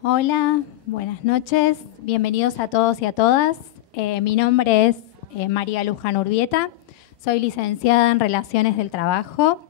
Hola, buenas noches. Bienvenidos a todos y a todas. Mi nombre es María Luján Urbieta. Soy licenciada en Relaciones del Trabajo.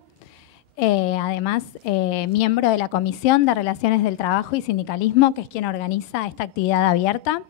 Además, miembro de la Comisión de Relaciones del Trabajo y Sindicalismo, que es quien organiza esta actividad abierta.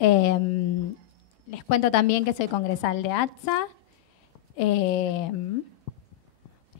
Les cuento también que soy congresal de ATSA. Y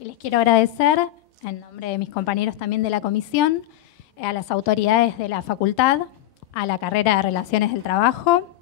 les quiero agradecer, en nombre de mis compañeros también de la comisión, a las autoridades de la facultad, a la carrera de Relaciones del Trabajo,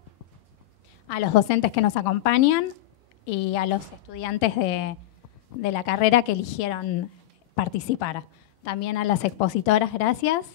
a los docentes que nos acompañan y a los estudiantes de la carrera que eligieron participar. También a las expositoras, gracias.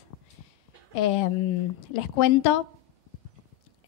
Les cuento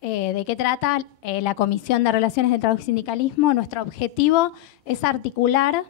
de qué trata la Comisión de Relaciones del Trabajo y Sindicalismo. Nuestro objetivo es articular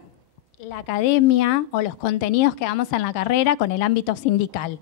la academia o los contenidos que damos en la carrera con el ámbito sindical.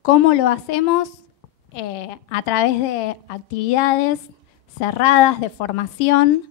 ¿Cómo lo hacemos? A través de actividades cerradas de formación.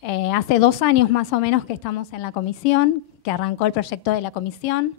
Hace 2 años más o menos que estamos en la comisión, que arrancó el proyecto de la comisión.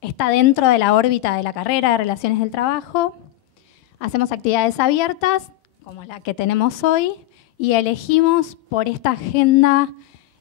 Está dentro de la órbita de la carrera de Relaciones del Trabajo. Hacemos actividades abiertas, como la que tenemos hoy, y elegimos por esta agenda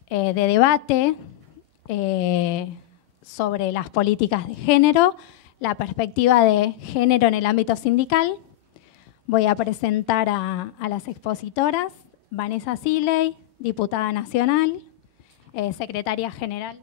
de debate sobre las políticas de género, la perspectiva de género en el ámbito sindical. Voy a presentar a las expositoras. Vanessa Siley, diputada nacional, secretaria general.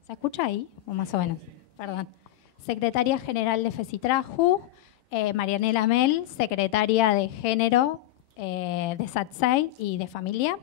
¿Se escucha ahí? O más o menos. Perdón. Secretaria general de FESITRAJU, Marianela Mel, secretaria de género de SATSAI y de familia,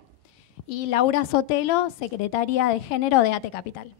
y Laura Sotelo, secretaria de género de ATE Capital.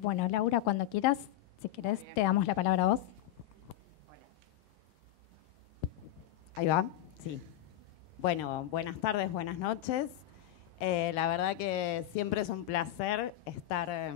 Bueno, Laura, cuando quieras, si querés, te damos la palabra a vos. Ahí va, sí. Bueno, buenas tardes, buenas noches. La verdad que siempre es un placer estar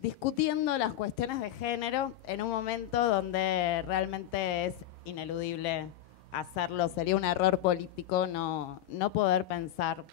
discutiendo las cuestiones de género en un momento donde realmente es ineludible hacerlo. Sería un error político no poder pensar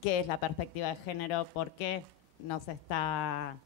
qué es la perspectiva de género, por qué nos está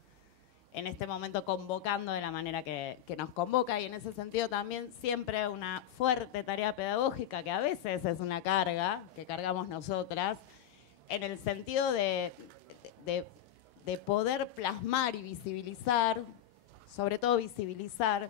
en este momento convocando de la manera que nos convoca, y en ese sentido también siempre una fuerte tarea pedagógica, que a veces es una carga que cargamos nosotras, en el sentido de poder plasmar y visibilizar, sobre todo visibilizar,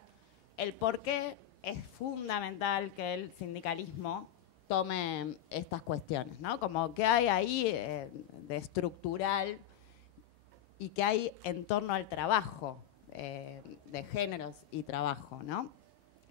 el por qué es fundamental que el sindicalismo tome estas cuestiones, ¿no? Como que hay ahí de estructural y que hay en torno al trabajo, de géneros y trabajo, ¿no?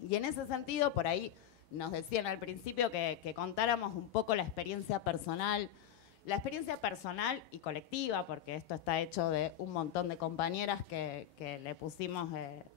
Y en ese sentido, por ahí nos decían al principio que contáramos un poco la experiencia personal y colectiva, porque esto está hecho de un montón de compañeras que le pusimos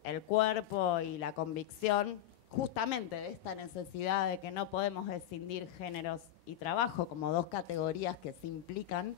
el cuerpo y la convicción justamente de esta necesidad de que no podemos escindir géneros y trabajo como 2 categorías que se implican.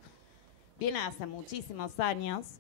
Viene hace muchísimos años.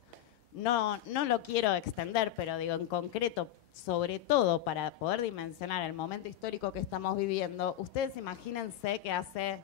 No lo quiero extender, pero digo en concreto, sobre todo para poder dimensionar el momento histórico que estamos viviendo, ustedes imagínense que hace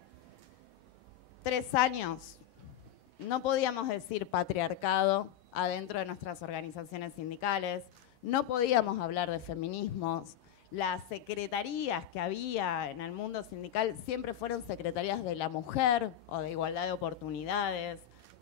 3 años no podíamos decir patriarcado adentro de nuestras organizaciones sindicales, no podíamos hablar de feminismos. Las secretarías que había en el mundo sindical siempre fueron secretarías de la mujer o de igualdad de oportunidades,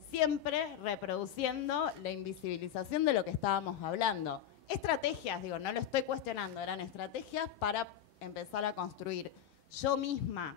siempre reproduciendo la invisibilización de lo que estábamos hablando. Estrategias, digo, no lo estoy cuestionando, eran estrategias para empezar a construir. Yo misma,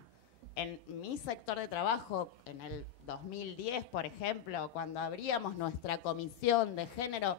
en mi sector de trabajo, en el 2010, por ejemplo, cuando abríamos nuestra comisión de género,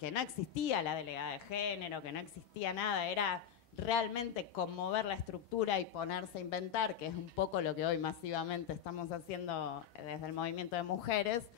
que no existía la delegada de género, que no existía nada, era realmente conmover la estructura y ponerse a inventar, que es un poco lo que hoy masivamente estamos haciendo desde el movimiento de mujeres.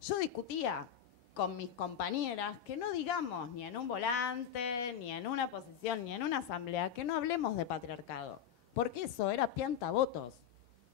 Yo discutía con mis compañeras que no digamos ni en un volante, ni en una posición, ni en una asamblea, que no hablemos de patriarcado, porque eso era pianta votos,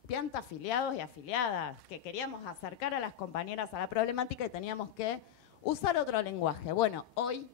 pianta afiliados y afiliadas, que queríamos acercar a las compañeras a la problemática y teníamos que usar otro lenguaje. Bueno, hoy,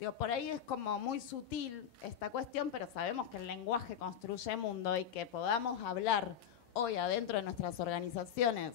digo, por ahí es como muy sutil esta cuestión, pero sabemos que el lenguaje construye mundo, y que podamos hablar hoy adentro de nuestras organizaciones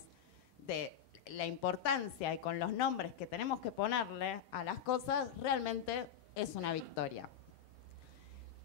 de la importancia y con los nombres que tenemos que ponerle a las cosas, realmente es una victoria.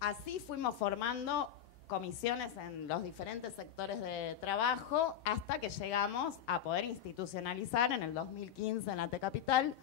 Así fuimos formando comisiones en los diferentes sectores de trabajo hasta que llegamos a poder institucionalizar en el 2015 en ATE Capital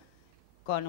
con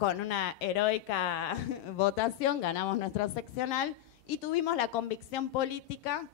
una heroica votación, ganamos nuestra seccional y tuvimos la convicción política,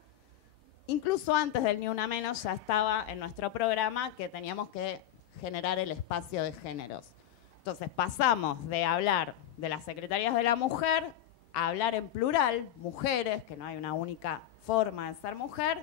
incluso antes del Ni Una Menos ya estaba en nuestro programa que teníamos que generar el espacio de géneros. Entonces pasamos de hablar de las secretarías de la mujer a hablar en plural, mujeres, que no hay una única forma de ser mujer,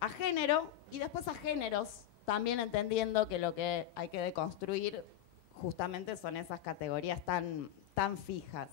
a género y después a géneros, también entendiendo que lo que hay que deconstruir justamente son esas categorías tan fijas.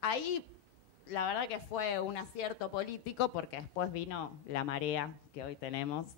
Ahí la verdad que fue un acierto político porque después vino la marea que hoy tenemos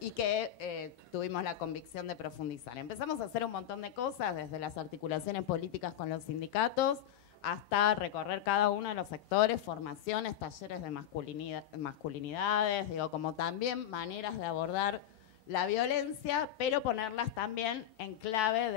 y que tuvimos la convicción de profundizar. Empezamos a hacer un montón de cosas, desde las articulaciones políticas con los sindicatos hasta recorrer cada uno de los sectores, formaciones, talleres de masculinidades, digo, como también maneras de abordar la violencia, pero ponerlas también en clave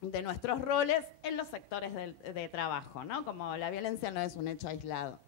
de nuestros roles en los sectores de trabajo, ¿no? Como la violencia no es un hecho aislado.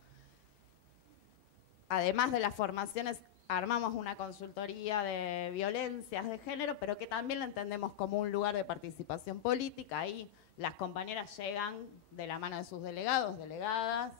Además de las formaciones, armamos una consultoría de violencias de género, pero que también la entendemos como un lugar de participación política. Ahí las compañeras llegan de la mano de sus delegados, delegadas,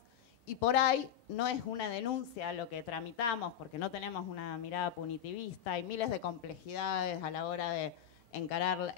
y por ahí no es una denuncia lo que tramitamos, porque no tenemos una mirada punitivista, hay miles de complejidades a la hora de encarar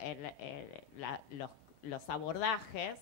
los abordajes,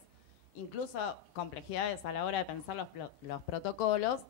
incluso complejidades a la hora de pensar los protocolos.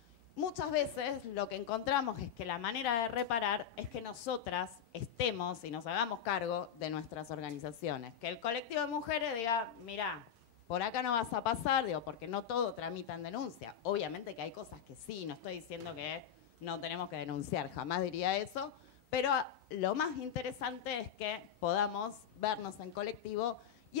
Muchas veces lo que encontramos es que la manera de reparar es que nosotras estemos y nos hagamos cargo de nuestras organizaciones. Que el colectivo de mujeres diga, mirá, por acá no vas a pasar, digo, porque no todo tramita en denuncia. Obviamente que hay cosas que sí, no estoy diciendo que no tenemos que denunciar, jamás diría eso, pero lo más interesante es que podamos vernos en colectivo y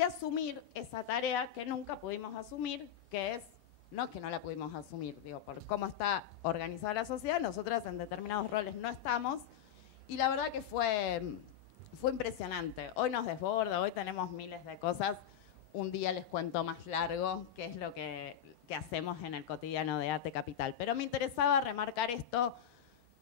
asumir esa tarea que nunca pudimos asumir, que es, no es que no la pudimos asumir, digo, por cómo está organizada la sociedad, nosotras en determinados roles no estamos, y la verdad que fue impresionante. Hoy nos desborda, hoy tenemos miles de cosas. Un día les cuento más largo qué es lo que hacemos en el cotidiano de ATE Capital. Pero me interesaba remarcar esto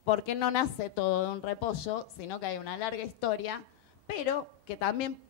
porque no nace todo de un repollo, sino que hay una larga historia, pero que también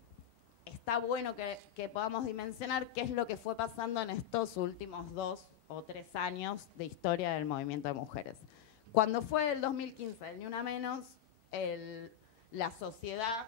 está bueno que podamos dimensionar qué es lo que fue pasando en estos últimos 2 o 3 años de historia del movimiento de mujeres. Cuando fue el 2015, el Ni Una Menos, la sociedad,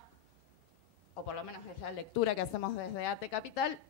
o por lo menos es la lectura que hacemos desde ATE Capital,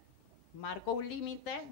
marcó un límite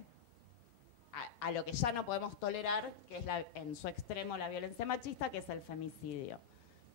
a lo que ya no podemos tolerar, que es en su extremo la violencia machista, que es el femicidio.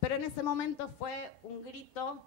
Pero en ese momento fue un grito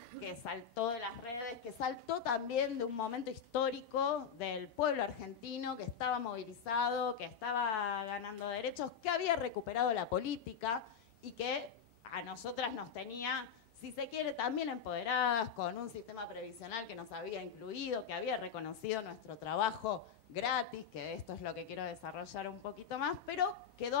que saltó de las redes, que saltó también de un momento histórico del pueblo argentino que estaba movilizado, que estaba ganando derechos, que había recuperado la política y que a nosotras nos tenía, si se quiere, también empoderadas, con un sistema previsional que nos había incluido, que había reconocido nuestro trabajo gratis, que de esto es lo que quiero desarrollar un poquito más, pero quedó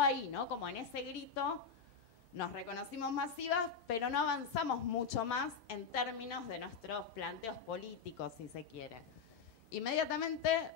ahí, ¿no? Como en ese grito nos reconocimos masivas, pero no avanzamos mucho más en términos de nuestros planteos políticos, si se quiere. Inmediatamente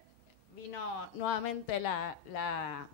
vino nuevamente la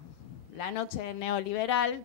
noche neoliberal,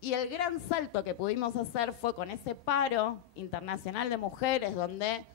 y el gran salto que pudimos hacer fue con ese paro internacional de mujeres, donde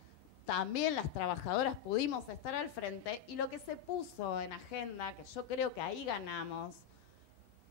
también las trabajadoras pudimos estar al frente, y lo que se puso en agenda, que yo creo que ahí ganamos,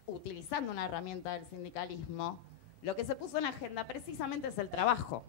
utilizando una herramienta del sindicalismo, lo que se puso en agenda precisamente es el trabajo.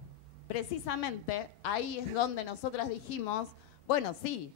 Precisamente ahí es donde nosotras dijimos, bueno, sí,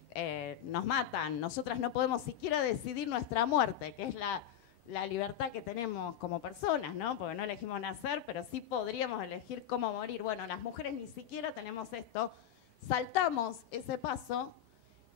nos matan, nosotras no podemos siquiera decidir nuestra muerte, que es la libertad que tenemos como personas, ¿no? Porque no elegimos nacer, pero sí podríamos elegir cómo morir. Bueno, las mujeres ni siquiera tenemos esto. Saltamos ese paso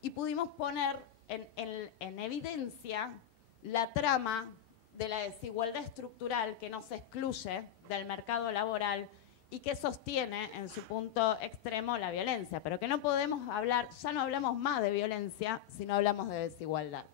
y pudimos poner en evidencia la trama de la desigualdad estructural que nos excluye del mercado laboral y que sostiene en su punto extremo la violencia, pero que no podemos hablar, ya no hablamos más de violencia, sino hablamos de desigualdad.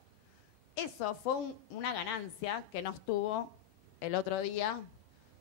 Eso fue una ganancia que nos tuvo el otro día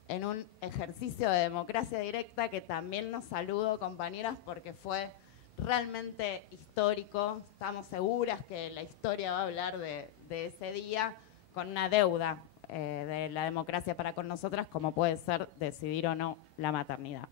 en un ejercicio de democracia directa que también nos saludo, compañeras, porque fue realmente histórico. Estamos seguras que la historia va a hablar de ese día con una deuda de la democracia para con nosotras, como puede ser decidir o no la maternidad.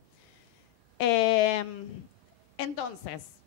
Entonces,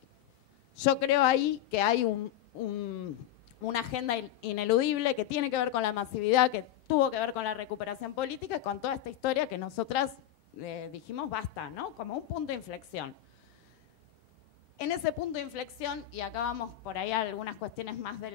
yo creo ahí que hay una agenda ineludible que tiene que ver con la masividad, que tuvo que ver con la recuperación política y con toda esta historia que nosotras dijimos basta, ¿no? Como un punto de inflexión. En ese punto de inflexión, y acá vamos por ahí a algunas cuestiones más de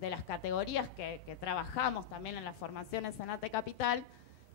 las categorías que trabajamos también en las formaciones en ATE Capital,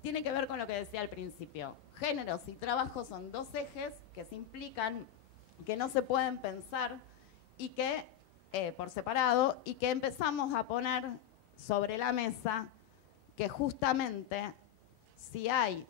tiene que ver con lo que decía al principio. Géneros y trabajo son dos ejes que se implican, que no se pueden pensar y que por separado, y que empezamos a poner sobre la mesa que justamente si hay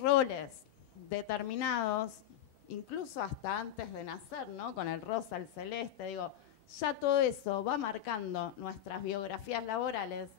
roles determinados, incluso hasta antes de nacer, ¿no? Con el rosa, el celeste, digo, ya todo eso va marcando nuestras biografías laborales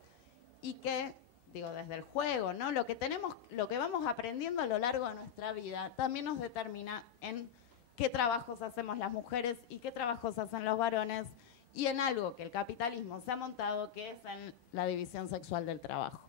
y que, digo, desde el juego, ¿no? Lo que vamos aprendiendo a lo largo de nuestra vida también nos determina en qué trabajos hacemos las mujeres y qué trabajos hacen los varones, y en algo que el capitalismo se ha montado, que es en la división sexual del trabajo.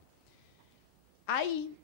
Ahí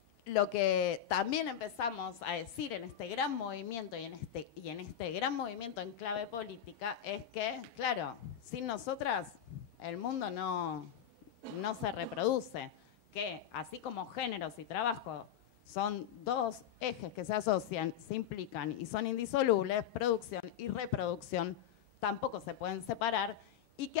lo que también empezamos a decir en este gran movimiento y en este gran movimiento en clave política es que, claro, sin nosotras el mundo no se reproduce, que así como géneros y trabajo son dos ejes que se asocian, se implican y son indisolubles, producción y reproducción tampoco se pueden separar, y que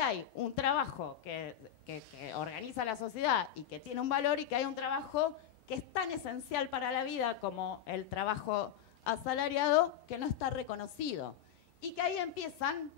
hay un trabajo que organiza la sociedad y que tiene un valor, y que hay un trabajo que es tan esencial para la vida como el trabajo asalariado, que no está reconocido. Y que ahí empiezan,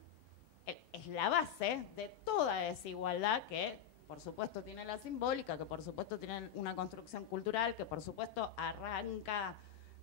es la base de toda desigualdad que, por supuesto, tiene la simbólica, que por supuesto tiene una construcción cultural, que por supuesto arranca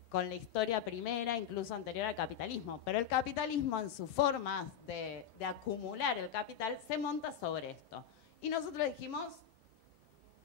con la historia primera, incluso anterior al capitalismo. Pero el capitalismo, en sus formas de acumular el capital, se monta sobre esto. Y nosotros dijimos,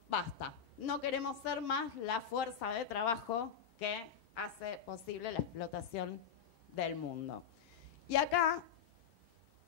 basta. No queremos ser más la fuerza de trabajo que hace posible la explotación del mundo. Y acá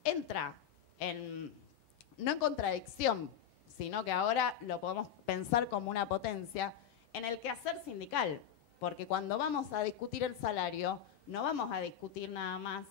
entra no en contradicción, sino que ahora lo podemos pensar como una potencia en el quehacer sindical, porque cuando vamos a discutir el salario, no vamos a discutir nada más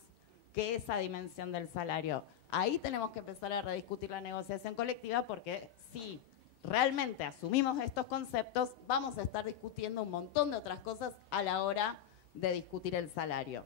que esa dimensión del salario. Ahí tenemos que empezar a rediscutir la negociación colectiva, porque sí, realmente asumimos estos conceptos, vamos a estar discutiendo un montón de otras cosas a la hora de discutir el salario.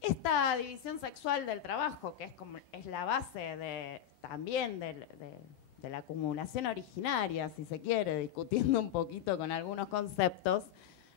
Esta división sexual del trabajo, que es la base también de la acumulación originaria, si se quiere, discutiendo un poquito con algunos conceptos,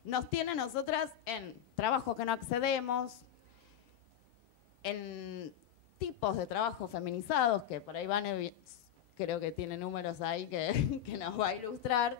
nos tiene a nosotras en trabajos que no accedemos, en tipos de trabajo feminizados, que por ahí creo que tiene números ahí que nos va a ilustrar,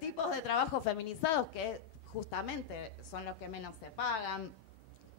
tipos de trabajo feminizados que justamente son los que menos se pagan,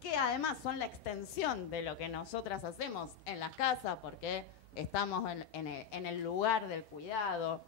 que además son la extensión de lo que nosotras hacemos en las casas, porque estamos en el lugar del cuidado.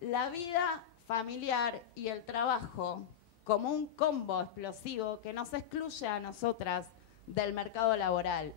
La vida familiar y el trabajo como un combo explosivo que nos excluye a nosotras del mercado laboral,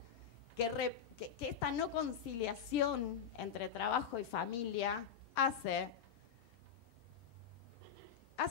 que esta no conciliación entre trabajo y familia hace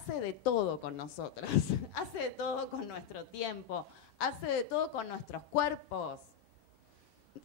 de todo con nosotras, hace de todo con nuestro tiempo, hace de todo con nuestros cuerpos.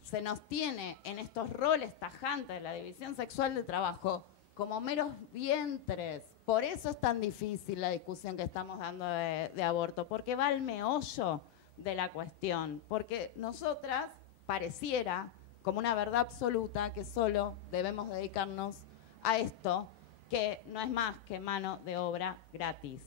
Se nos tiene en estos roles tajantes de la división sexual del trabajo como meros vientres. Por eso es tan difícil la discusión que estamos dando de aborto, porque va al meollo de la cuestión, porque nosotras pareciera como una verdad absoluta que solo debemos dedicarnos a esto, que no es más que mano de obra gratis.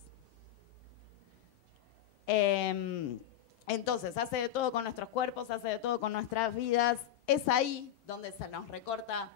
Entonces, hace de todo con nuestros cuerpos, hace de todo con nuestras vidas. Es ahí donde se nos recorta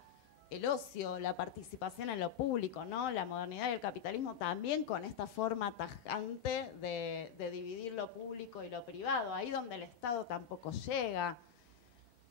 el ocio, la participación en lo público, ¿no? La modernidad y el capitalismo también con esta forma tajante de dividir lo público y lo privado, ahí donde el Estado tampoco llega.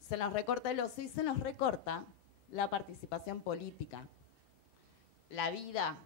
Se nos recorta el ocio y se nos recorta la participación política. la vida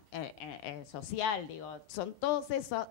social, digo, son todos esas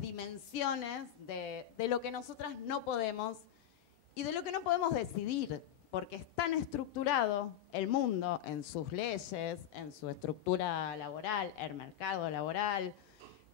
dimensiones de lo que nosotras no podemos y de lo que no podemos decidir, porque es tan estructurado el mundo en sus leyes, en su estructura laboral, el mercado laboral,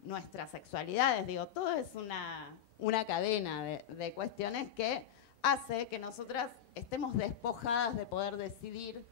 nuestras sexualidades, digo, todo es una cadena de cuestiones que hace que nosotras estemos despojadas de poder decidir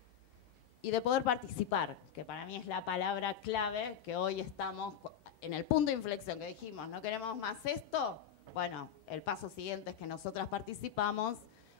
y de poder participar, que para mí es la palabra clave, que hoy estamos en el punto de inflexión que dijimos, no queremos más esto, bueno, el paso siguiente es que nosotras participamos,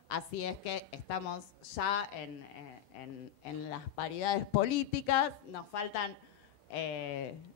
así es que estamos ya en las paridades políticas, nos faltan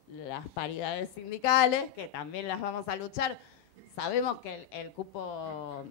las paridades sindicales, que también las vamos a luchar. Sabemos que el cupo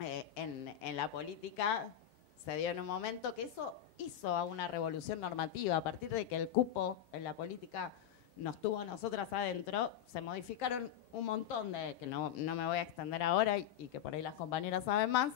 en la política se dio en un momento que eso hizo a una revolución normativa. A partir de que el cupo en la política nos tuvo a nosotras adentro, se modificaron un montón de, que no me voy a extender ahora y que por ahí las compañeras saben más,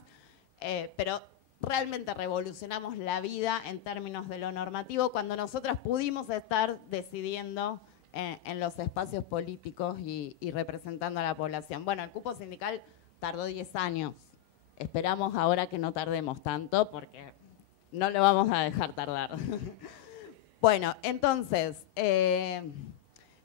pero realmente revolucionamos la vida en términos de lo normativo cuando nosotras pudimos estar decidiendo en los espacios políticos y representando a la población. Bueno, el cupo sindical tardó 10 años. Esperamos ahora que no tardemos tanto porque no lo vamos a dejar tardar. Bueno, entonces,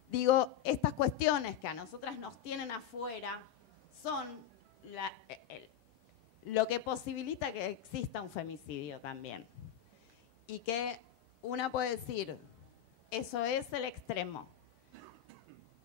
digo, estas cuestiones que a nosotras nos tienen afuera son lo que posibilita que exista un femicidio también. Y que una puede decir, eso es el extremo.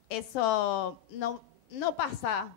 Eso no pasa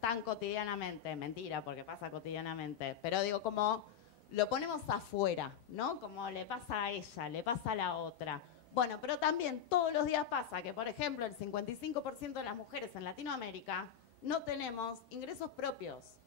tan cotidianamente, mentira, porque pasa cotidianamente, pero digo, como lo ponemos afuera, ¿no? Como le pasa a ella, le pasa a la otra. Bueno, pero también todos los días pasa que, por ejemplo, el 55% de las mujeres en Latinoamérica no tenemos ingresos propios.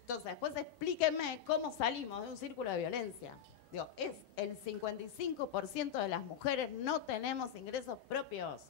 Entonces, después explíquenme cómo salimos de un círculo de violencia. Digo, es el 55% de las mujeres no tenemos ingresos propios.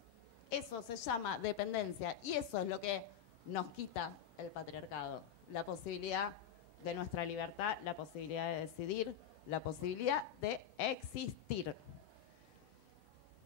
Eso se llama dependencia y eso es lo que nos quita el patriarcado. La posibilidad de nuestra libertad, la posibilidad de decidir, la posibilidad de existir.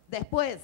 Después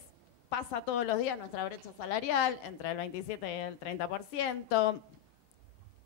pasa todos los días nuestra brecha salarial entre el 27 y el 30%.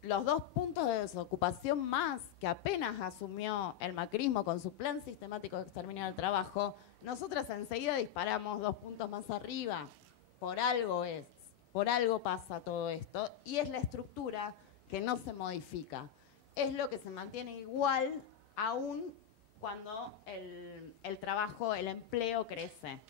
Los 2 puntos de desocupación más que apenas asumió el macrismo con su plan sistemático de exterminio del trabajo, nosotras enseguida disparamos 2 puntos más arriba. Por algo pasa todo esto y es la estructura que no se modifica. Es lo que se mantiene igual aún cuando el trabajo, el empleo crece.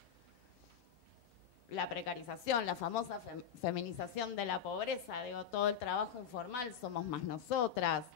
La precarización, la famosa feminización de la pobreza, digo, todo el trabajo informal somos más nosotras.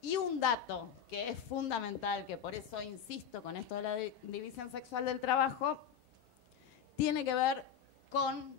Y un dato que es fundamental, que por eso insisto con esto de la división sexual del trabajo, tiene que ver con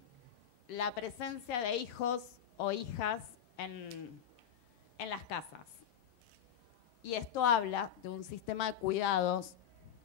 la presencia de hijos o hijas en las casas. Y esto habla de un sistema de cuidados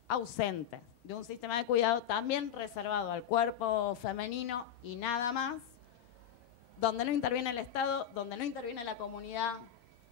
ausente, de un sistema de cuidado también reservado al cuerpo femenino y nada más, donde no interviene el Estado, donde no interviene la comunidad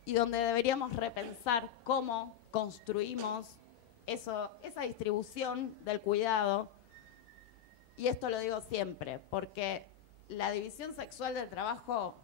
y donde deberíamos repensar cómo construimos esa distribución del cuidado. Y esto lo digo siempre, porque la división sexual del trabajo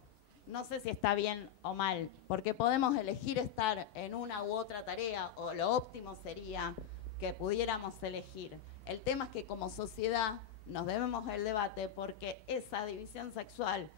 no sé si está bien o mal, porque podemos elegir estar en una u otra tarea, o lo óptimo sería que pudiéramos elegir. El tema es que como sociedad nos debemos el debate porque esa división sexual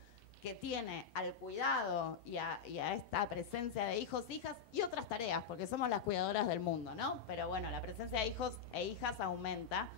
que tiene al cuidado y a esta presencia de hijos, hijas y otras tareas, porque somos las cuidadoras del mundo, ¿no? Pero bueno, la presencia de hijos e hijas aumenta.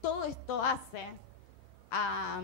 Todo esto hace a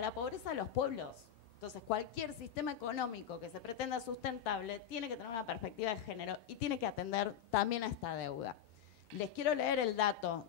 la pobreza de los pueblos. Entonces, cualquier sistema económico que se pretenda sustentable tiene que tener una perspectiva de género y tiene que atender también a esta deuda. Les quiero leer el dato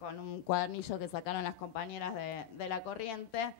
con un cuadernillo que sacaron las compañeras de La Corriente,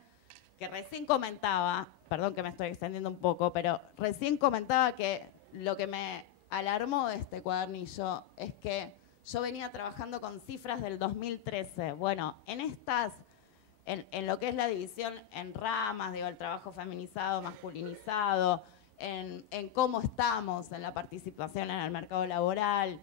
que recién comentaba, perdón que me estoy extendiendo un poco, pero recién comentaba que lo que me alarmó de este cuadernillo es que yo venía trabajando con cifras del 2013. Bueno, en lo que es la división en ramas, digo, el trabajo feminizado, masculinizado, en cómo estamos en la participación en el mercado laboral,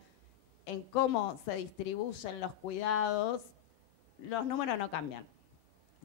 en cómo se distribuyen los cuidados, los números no cambian.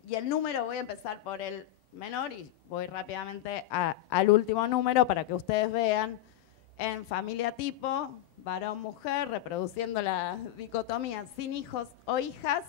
Y el número, voy a empezar por el menor y voy rápidamente al último número para que ustedes vean. En familia tipo, varón-mujer, reproduciendo la dicotomía sin hijos o hijas,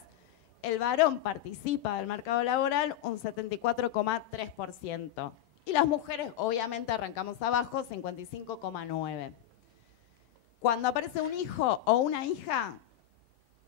el varón participa del mercado laboral un 74,3%. Y las mujeres, obviamente, arrancamos abajo, 55,9%. Cuando aparece un hijo o una hija,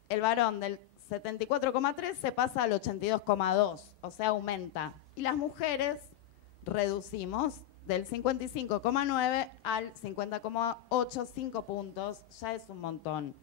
el varón del 74,3 se pasa al 82,2, o sea, aumenta. Y las mujeres reducimos del 55,9 al 50,8, 5 puntos, ya es un montón.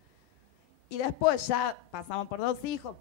Y después ya pasamos por 2 hijos,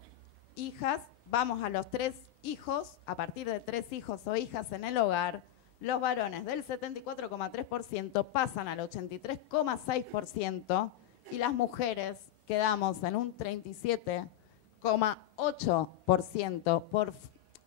hijas, vamos a los 3 hijos, a partir de 3 hijos o hijas en el hogar, los varones del 74,3% pasan al 83,6% y las mujeres quedamos en un 37,8% por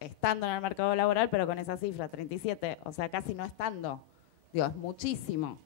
estando en el mercado laboral, pero con esa cifra, 37, o sea, casi no estando. Digo, es muchísimo,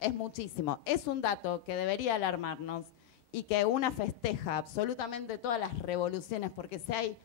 es muchísimo. Es un dato que debería alarmarnos y que una festeja absolutamente todas las revoluciones, porque si hay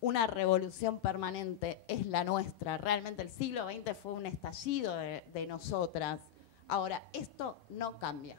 una revolución permanente, es la nuestra. Realmente el siglo XX fue un estallido de nosotras. Ahora, esto no cambia.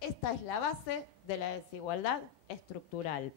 Esta es la base de la desigualdad estructural.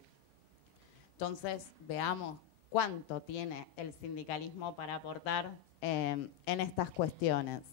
Entonces, veamos cuánto tiene el sindicalismo para aportar en estas cuestiones.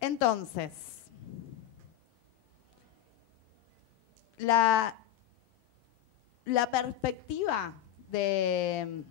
Entonces, la perspectiva que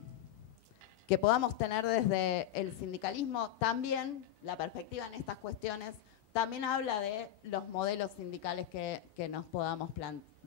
podamos tener desde el sindicalismo también, la perspectiva en estas cuestiones, también habla de los modelos sindicales que nos podamos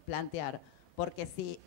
plantear. Porque si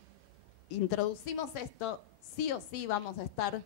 introducimos esto, sí o sí vamos a estar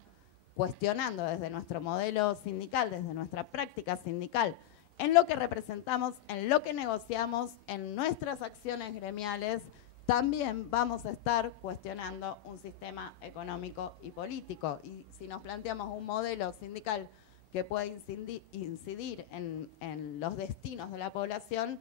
cuestionando desde nuestro modelo sindical, desde nuestra práctica sindical, en lo que representamos, en lo que negociamos, en nuestras acciones gremiales, también vamos a estar cuestionando un sistema económico y político. Y si nos planteamos un modelo sindical que pueda incidir en los destinos de la población,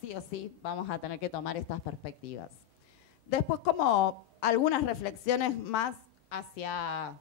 sí o sí vamos a tener que tomar estas perspectivas. Después, como algunas reflexiones más hacia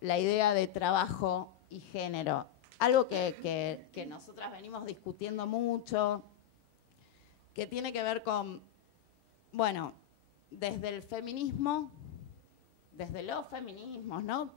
la idea de trabajo y género. Algo que nosotras venimos discutiendo mucho, que tiene que ver con, bueno, desde el feminismo, desde los feminismos, ¿no?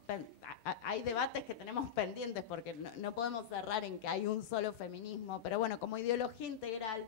Hay debates que tenemos pendientes porque no podemos cerrar en que hay un solo feminismo, pero bueno, como ideología integral,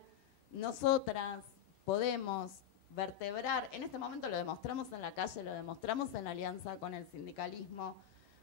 nosotras podemos vertebrar, en este momento lo demostramos en la calle, lo demostramos en la alianza con el sindicalismo,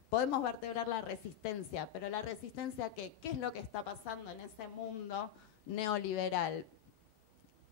podemos vertebrar la resistencia, pero la resistencia, ¿qué es lo que está pasando en ese mundo neoliberal?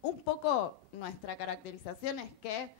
Un poco nuestra caracterización es que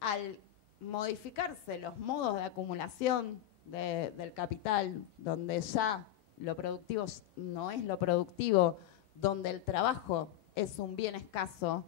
al modificarse los modos de acumulación del capital, donde ya lo productivo no es lo productivo, donde el trabajo es un bien escaso,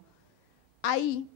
ahí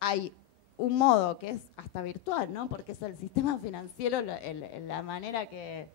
hay un modo que es hasta virtual, ¿no? Porque es el sistema financiero, la manera que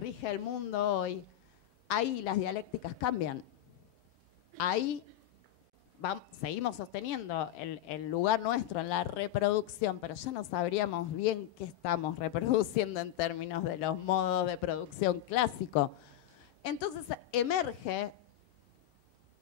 rige el mundo hoy. Ahí las dialécticas cambian. Ahí seguimos sosteniendo el lugar nuestro en la reproducción, pero ya no sabríamos bien qué estamos reproduciendo en términos de los modos de producción clásicos. Entonces emerge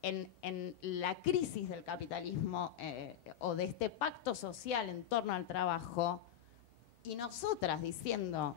en la crisis del capitalismo o de este pacto social en torno al trabajo, y nosotras diciendo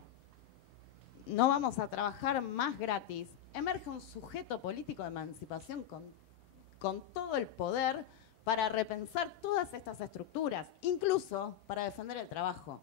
no vamos a trabajar más gratis, emerge un sujeto político de emancipación con todo el poder para repensar todas estas estructuras, incluso para defender el trabajo.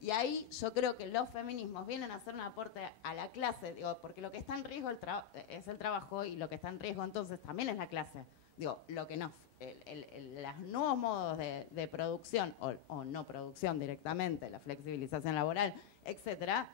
Y ahí yo creo que los feminismos vienen a hacer un aporte a la clase, digo, porque lo que está en riesgo es el trabajo y lo que está en riesgo entonces también es la clase. Digo, lo que no, los nuevos modos de producción o no producción directamente, la flexibilización laboral, etcétera,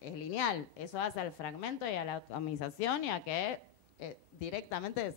es lineal. Eso hace al fragmento y a la atomización y a que directamente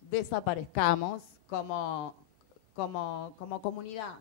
desaparezcamos como comunidad,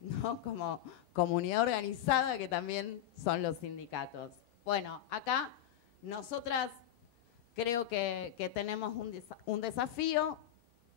¿no? Como comunidad organizada que también son los sindicatos. Bueno, acá nosotras creo que tenemos un desafío,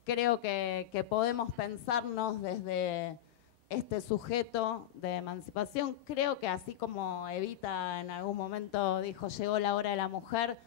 creo que podemos pensarnos desde este sujeto de emancipación. Creo que así como Evita en algún momento dijo, llegó la hora de la mujer,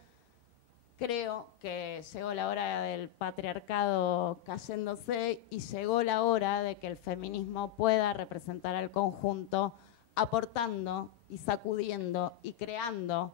creo que llegó la hora del patriarcado cayéndose y llegó la hora de que el feminismo pueda representar al conjunto, aportando y sacudiendo y creando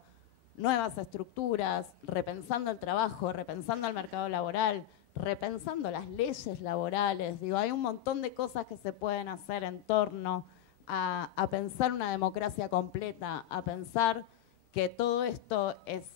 nuevas estructuras, repensando el trabajo, repensando el mercado laboral, repensando las leyes laborales. Digo, hay un montón de cosas que se pueden hacer en torno a pensar una democracia completa, a pensar que todo esto es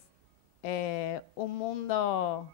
un mundo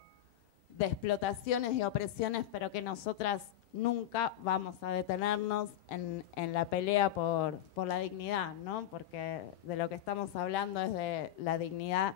de explotaciones y opresiones, pero que nosotras nunca vamos a detenernos en la pelea por la dignidad, ¿no? Porque de lo que estamos hablando es de la dignidad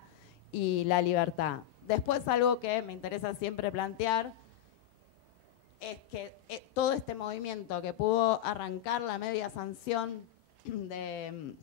y la libertad. Después, algo que me interesa siempre plantear es que todo este movimiento que pudo arrancar la media sanción de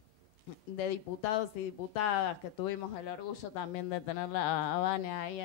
diputados y diputadas, que tuvimos el orgullo también de tenerla a Vane ahí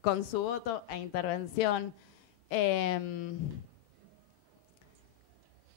con su voto e intervención,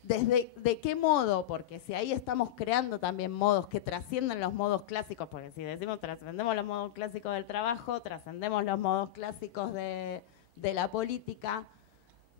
¿de qué modo? Porque si ahí estamos creando también modos que trascienden los modos clásicos, porque si decimos trascendemos los modos clásicos del trabajo, trascendemos los modos clásicos de la política,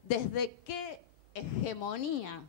¿desde qué hegemonía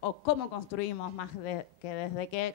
o cómo construimos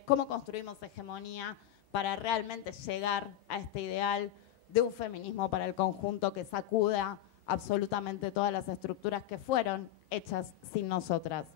cómo construimos hegemonía para realmente llegar a este ideal de un feminismo para el conjunto que sacuda absolutamente todas las estructuras que fueron hechas sin nosotras?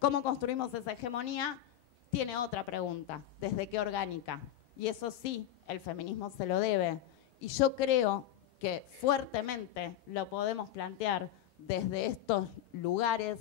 ¿Cómo construimos esa hegemonía? Tiene otra pregunta, ¿desde qué orgánica? Y eso sí, el feminismo se lo debe. Y yo creo que fuertemente lo podemos plantear desde estos lugares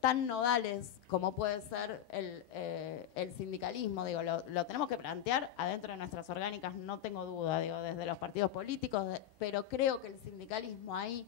tan nodales como puede ser el sindicalismo. Digo, lo tenemos que plantear adentro de nuestras orgánicas, no tengo duda, digo, desde los partidos políticos, pero creo que el sindicalismo ahí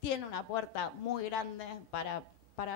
tiene una puerta muy grande para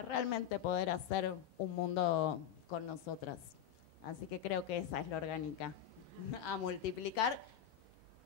realmente poder hacer un mundo con nosotras. Así que creo que esa es la orgánica a multiplicar.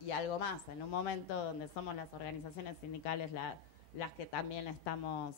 Y algo más, en un momento donde somos las organizaciones sindicales las que también estamos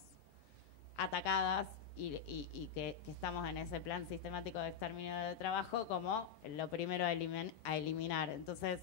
atacadas y que estamos en ese plan sistemático de exterminio de trabajo como lo primero a eliminar. Entonces,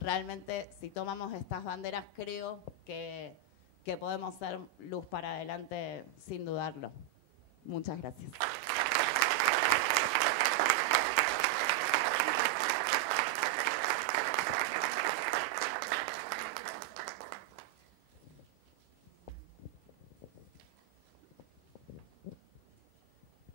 realmente, si tomamos estas banderas, creo que podemos ser luz para adelante sin dudarlo. Muchas gracias.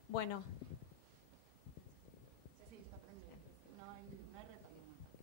Bueno.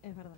Es verdad.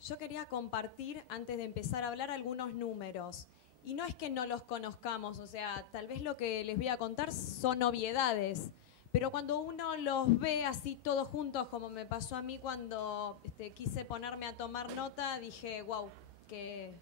Yo quería compartir, antes de empezar a hablar, algunos números. Y no es que no los conozcamos, o sea, tal vez lo que les voy a contar son obviedades, pero cuando uno los ve así todos juntos, como me pasó a mí cuando quise ponerme a tomar nota, dije, wow, qué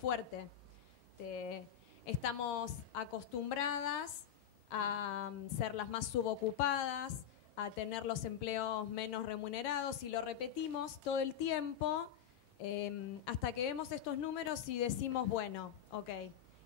fuerte. Estamos acostumbradas a ser las más subocupadas, a tener los empleos menos remunerados, y lo repetimos todo el tiempo hasta que vemos estos números y decimos, bueno, ok,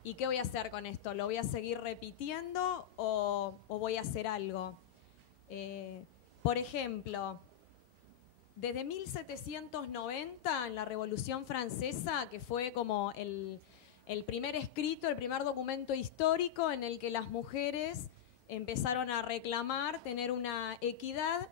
¿y qué voy a hacer con esto? ¿Lo voy a seguir repitiendo o voy a hacer algo? Por ejemplo, desde 1790, en la Revolución Francesa, que fue como el primer escrito, el primer documento histórico en el que las mujeres empezaron a reclamar tener una equidad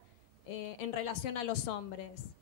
en relación a los hombres.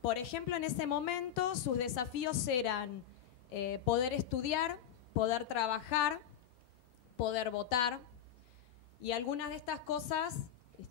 Por ejemplo, en ese momento sus desafíos eran poder estudiar, poder trabajar, poder votar, y algunas de estas cosas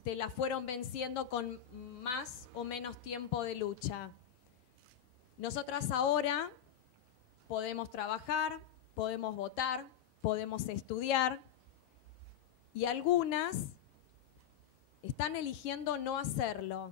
las fueron venciendo con más o menos tiempo de lucha. Nosotras ahora podemos trabajar, podemos votar, podemos estudiar, y algunas están eligiendo no hacerlo.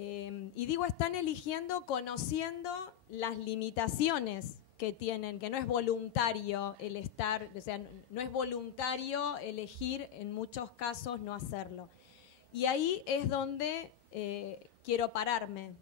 Y digo están eligiendo conociendo las limitaciones que tienen, que no es voluntario el estar, o sea, no es voluntario elegir en muchos casos no hacerlo. Y ahí es donde quiero pararme,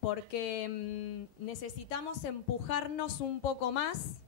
porque necesitamos empujarnos un poco más,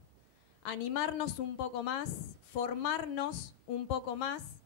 animarnos un poco más, formarnos un poco más.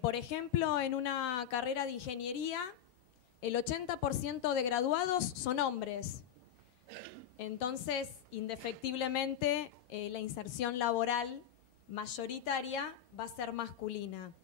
Por ejemplo, en una carrera de ingeniería, el 80% de graduados son hombres. Entonces, indefectiblemente, la inserción laboral mayoritaria va a ser masculina.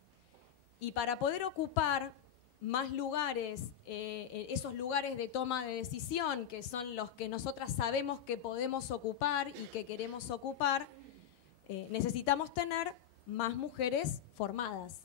Y para poder ocupar más lugares, esos lugares de toma de decisión, que son los que nosotras sabemos que podemos ocupar y que queremos ocupar, necesitamos tener más mujeres formadas.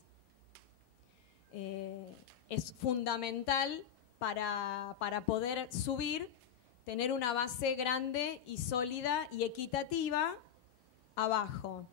Es fundamental para poder subir, tener una base grande y sólida y equitativa abajo.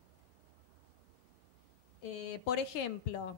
Por ejemplo,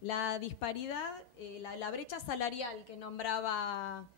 la disparidad, la brecha salarial que nombraba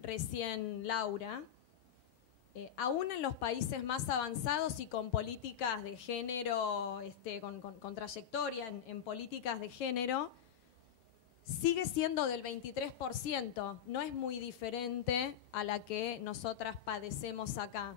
recién Laura, aún en los países más avanzados y con políticas de género, con trayectoria en políticas de género, sigue siendo del 23%, no es muy diferente a la que nosotras padecemos acá.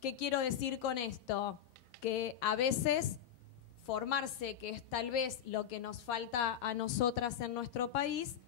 ¿Qué quiero decir con esto? Que a veces formarse, que es tal vez lo que nos falta a nosotras en nuestro país,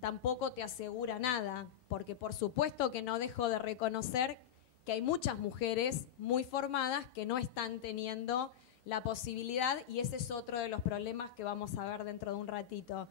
tampoco te asegura nada, porque por supuesto que no dejo de reconocer que hay muchas mujeres muy formadas que no están teniendo la posibilidad, y ese es otro de los problemas que vamos a ver dentro de un ratito.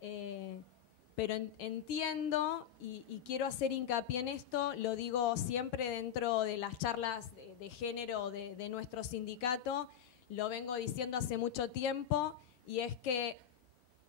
Pero entiendo y quiero hacer hincapié en esto, lo digo siempre dentro de las charlas de género de nuestro sindicato, lo vengo diciendo hace mucho tiempo, y es que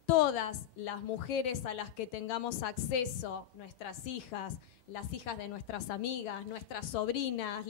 todas las mujeres a las que tengamos acceso, nuestras hijas, las hijas de nuestras amigas, nuestras sobrinas,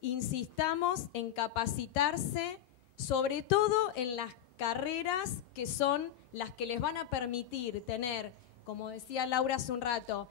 insistamos en capacitarse, sobre todo en las carreras que son las que les van a permitir tener, como decía Laura hace un rato,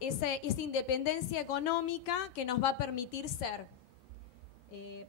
esa independencia económica que nos va a permitir ser.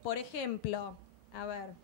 Por ejemplo, a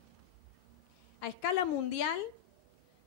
escala mundial,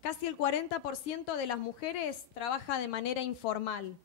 casi el 40% de las mujeres trabaja de manera informal.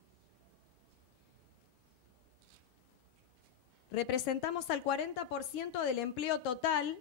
Representamos al 40% del empleo total,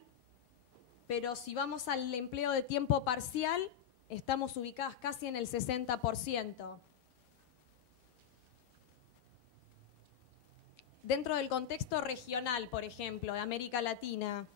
pero si vamos al empleo de tiempo parcial, estamos ubicadas casi en el 60%. Dentro del contexto regional, por ejemplo, de América Latina,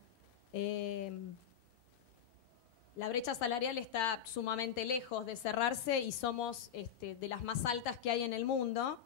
la brecha salarial está sumamente lejos de cerrarse y somos de las más altas que hay en el mundo.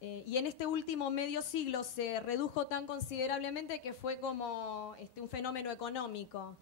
Y en este último medio siglo se redujo tan considerablemente que fue como un fenómeno económico.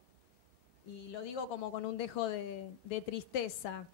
Y lo digo como con un dejo de tristeza.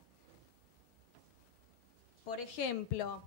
Por ejemplo,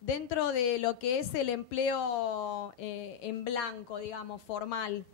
dentro de lo que es el empleo en blanco, digamos, formal,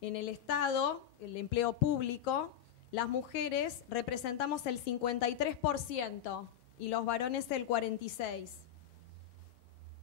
en el Estado, el empleo público, las mujeres representamos el 53% y los varones el 46%.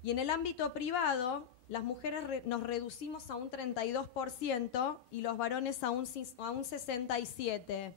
Y en el ámbito privado, las mujeres nos reducimos a un 32% y los varones a un 67%.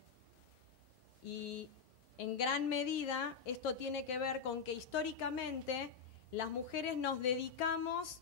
Y en gran medida esto tiene que ver con que históricamente las mujeres nos dedicamos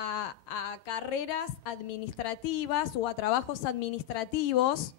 a carreras administrativas o a trabajos administrativos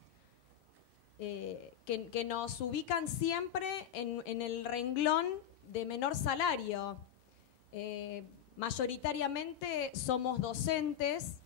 que nos ubican siempre en el renglón de menor salario. Mayoritariamente somos docentes,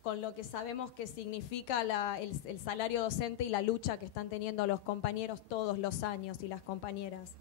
con lo que sabemos que significa el salario docente y la lucha que están teniendo los compañeros todos los años y las compañeras.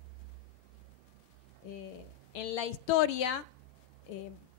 En la historia,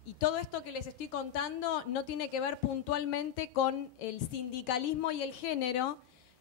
y todo esto que les estoy contando no tiene que ver puntualmente con el sindicalismo y el género,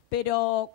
pero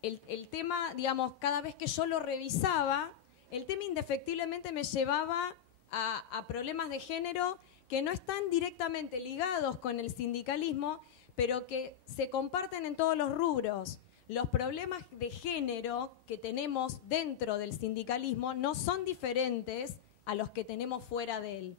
el tema, digamos, cada vez que yo lo revisaba, el tema indefectiblemente me llevaba a problemas de género que no están directamente ligados con el sindicalismo, pero que se comparten en todos los rubros. Los problemas de género que tenemos dentro del sindicalismo no son diferentes a los que tenemos fuera de él.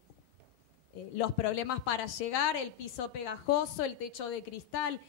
Los problemas para llegar, el piso pegajoso, el techo de cristal,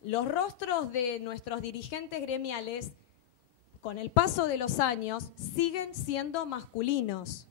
los rostros de nuestros dirigentes gremiales, con el paso de los años, siguen siendo masculinos.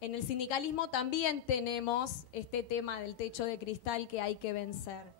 En el sindicalismo también tenemos este tema del techo de cristal que hay que vencer.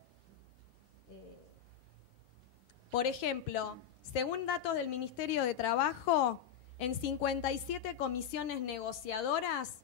Por ejemplo, según datos del Ministerio de Trabajo, en 57 comisiones negociadoras,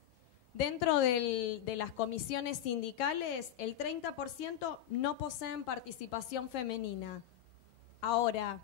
dentro de las comisiones sindicales, el 30% no poseen participación femenina. Ahora,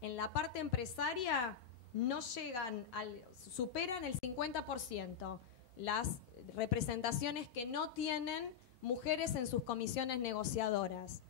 en la parte empresaria no llegan superan el 50% las representaciones que no tienen mujeres en sus comisiones negociadoras.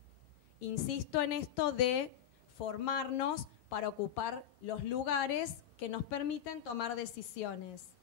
Insisto en esto de formarnos para ocupar los lugares que nos permiten tomar decisiones.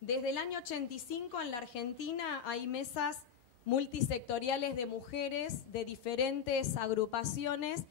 Desde el año 85 en la Argentina hay mesas multisectoriales de mujeres de diferentes agrupaciones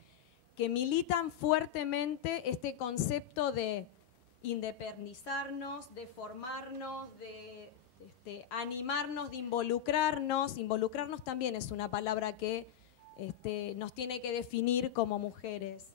que militan fuertemente este concepto de independizarnos, de formarnos, de animarnos, de involucrarnos. Involucrarnos también es una palabra que nos tiene que definir como mujeres.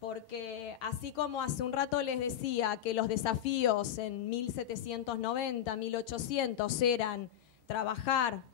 Porque así como hace un rato les decía que los desafíos en 1790, 1800 eran trabajar,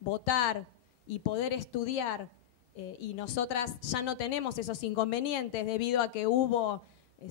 votar y poder estudiar, y nosotras ya no tenemos esos inconvenientes debido a que hubo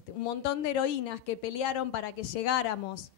un montón de heroínas que pelearon para que llegáramos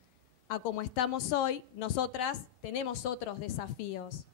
a como estamos hoy, nosotras tenemos otros desafíos.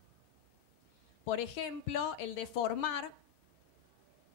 Por ejemplo, el de formar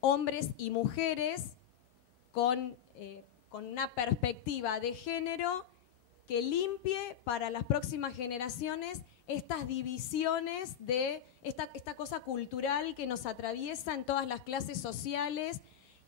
hombres y mujeres con una perspectiva de género que limpie para las próximas generaciones estas divisiones de esta cosa cultural que nos atraviesa en todas las clases sociales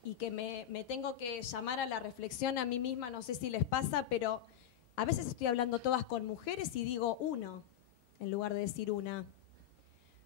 y que me tengo que llamar a la reflexión a mí misma, no sé si les pasa, pero a veces estoy hablando todas con mujeres y digo uno, en lugar de decir una.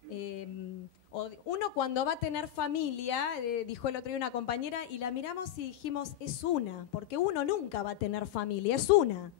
Uno cuando va a tener familia, dijo el otro día una compañera, y la miramos y dijimos, es una, porque uno nunca va a tener familia, es una.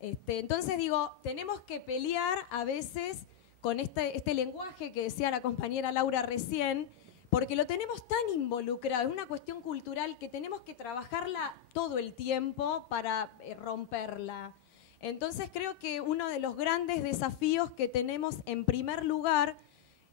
Entonces digo, tenemos que pelear a veces con este lenguaje que decía la compañera Laura recién, porque lo tenemos tan involucrado, es una cuestión cultural que tenemos que trabajarla todo el tiempo para romperla. Entonces creo que uno de los grandes desafíos que tenemos en primer lugar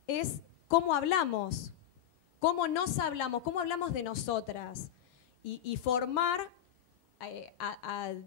es cómo hablamos, cómo nos hablamos, cómo hablamos de nosotras y formar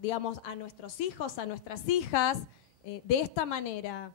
digamos, a nuestros hijos, a nuestras hijas de esta manera.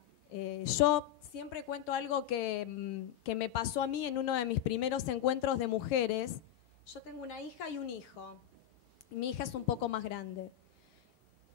Yo siempre cuento algo que me pasó a mí en uno de mis primeros encuentros de mujeres. Yo tengo una hija y un hijo. Mi hija es un poco más grande.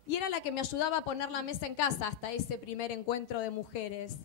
Y era la que me ayudaba a poner la mesa en casa hasta ese primer encuentro de mujeres.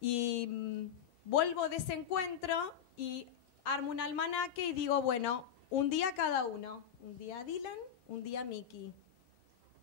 Y vuelvo de ese encuentro y armo un almanaque y digo, bueno, un día cada uno. Un día Dylan, un día Miki.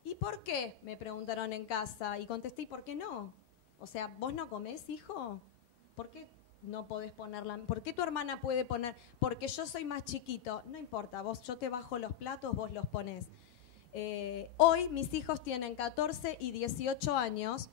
¿Y por qué? Me preguntaron en casa. Y contesté, ¿y por qué no? O sea, ¿vos no comés, hijo? ¿Por qué no podés ponerla? ¿Por qué tu hermana puede poner? Porque yo soy más chiquito. No importa, yo te bajo los platos, vos los ponés. Hoy mis hijos tienen 14 y 18 años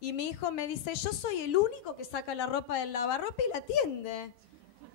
y mi hijo me dice, yo soy el único que saca la ropa del lavarropa y la tiende.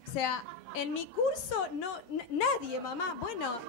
O sea, en mi curso no, nadie, mamá. Bueno,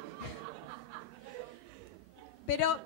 pero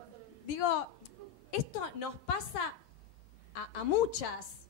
digo, esto nos pasa a muchas.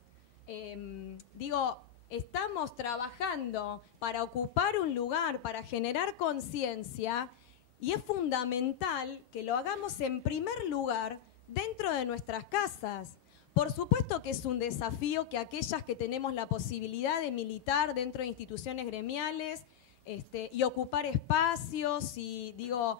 Digo, estamos trabajando para ocupar un lugar, para generar conciencia, y es fundamental que lo hagamos en primer lugar dentro de nuestras casas. Por supuesto que es un desafío que aquellas que tenemos la posibilidad de militar dentro de instituciones gremiales y ocupar espacios y, digo,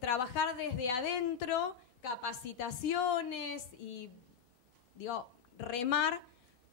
trabajar desde adentro, capacitaciones y, digo, remar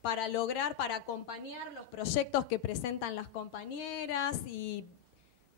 para lograr, para acompañar los proyectos que presentan las compañeras y,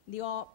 digo,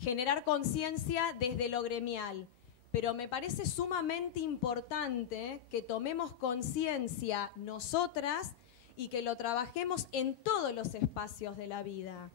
generar conciencia desde lo gremial. Pero me parece sumamente importante que tomemos conciencia nosotras y que lo trabajemos en todos los espacios de la vida.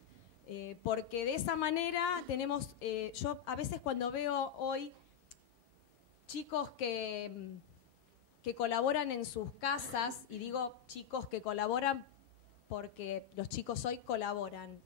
Porque de esa manera tenemos, yo a veces cuando veo hoy chicos que colaboran en sus casas, y digo chicos que colaboran porque los chicos hoy colaboran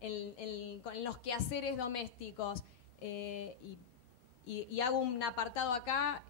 en los quehaceres domésticos, y hago un apartado acá,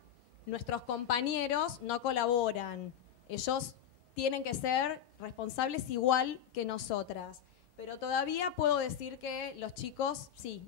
nuestros compañeros no colaboran, ellos tienen que ser responsables igual que nosotras, pero todavía puedo decir que los chicos sí,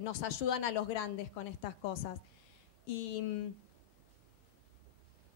nos ayudan a los grandes con estas cosas. Y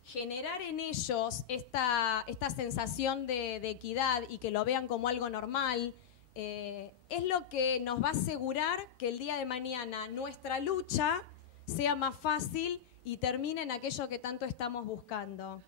generar en ellos esta sensación de equidad y que lo vean como algo normal, es lo que nos va a asegurar que el día de mañana nuestra lucha sea más fácil y termine en aquello que tanto estamos buscando.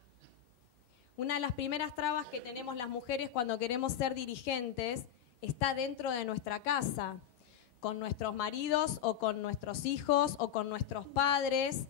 Una de las primeras trabas que tenemos las mujeres cuando queremos ser dirigentes está dentro de nuestra casa, con nuestros maridos o con nuestros hijos o con nuestros padres.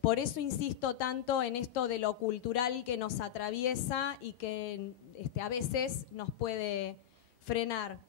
Por eso insisto tanto en esto de lo cultural que nos atraviesa y que a veces nos puede frenar.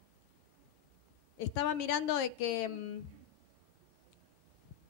Estaba mirando de que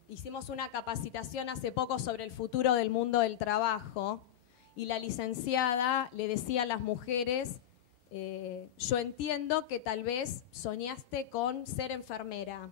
hicimos una capacitación hace poco sobre el futuro del mundo del trabajo y la licenciada le decía a las mujeres, yo entiendo que tal vez soñaste con ser enfermera.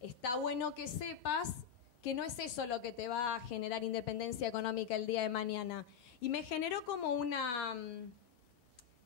Está bueno que sepas que no es eso lo que te va a generar independencia económica el día de mañana. Y me generó como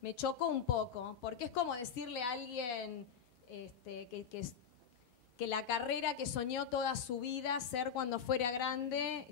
me chocó un poco, porque es como decirle a alguien que la carrera que soñó toda su vida ser cuando fuera grande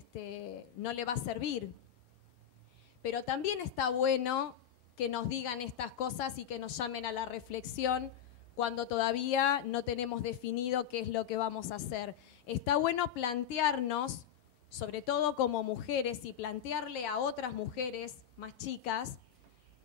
no le va a servir. Pero también está bueno que nos digan estas cosas y que nos llamen a la reflexión cuando todavía no tenemos definido qué es lo que vamos a hacer. Está bueno plantearnos, sobre todo como mujeres, y plantearle a otras mujeres más chicas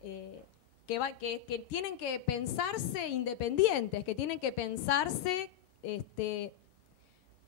que tienen que pensarse independientes, que tienen que pensarse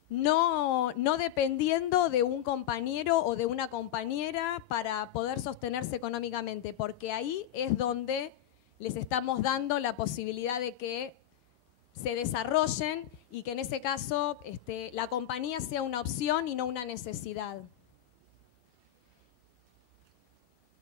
no dependiendo de un compañero o de una compañera para poder sostenerse económicamente, porque ahí es donde les estamos dando la posibilidad de que se desarrollen y que en ese caso la compañía sea una opción y no una necesidad.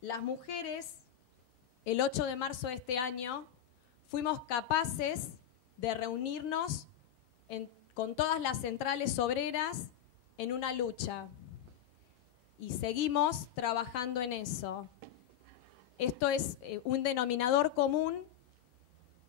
Las mujeres, el 8 de marzo de este año, fuimos capaces de reunirnos con todas las centrales obreras en una lucha y seguimos trabajando en eso. Esto es un denominador común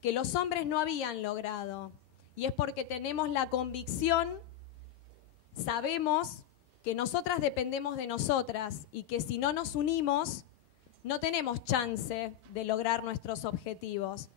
que los hombres no habían logrado y es porque tenemos la convicción, sabemos que nosotras dependemos de nosotras y que si no nos unimos no tenemos chance de lograr nuestros objetivos.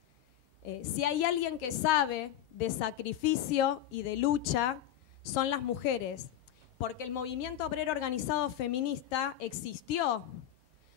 Si hay alguien que sabe de sacrificio y de lucha, son las mujeres, porque el movimiento obrero organizado feminista existió,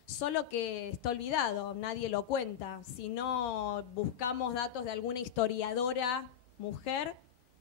solo que está olvidado, nadie lo cuenta. Si no buscamos datos de alguna historiadora mujer,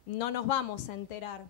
no nos vamos a enterar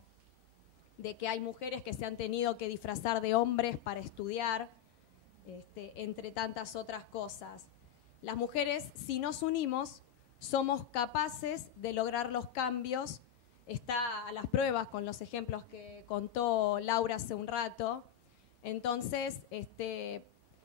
de que hay mujeres que se han tenido que disfrazar de hombres para estudiar, entre tantas otras cosas. Las mujeres, si nos unimos, somos capaces de lograr los cambios. Está a las pruebas con los ejemplos que contó Laura hace un rato. Entonces,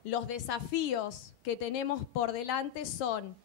los desafíos que tenemos por delante son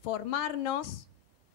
formarnos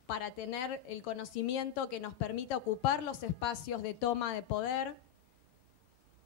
para tener el conocimiento que nos permita ocupar los espacios de toma de poder,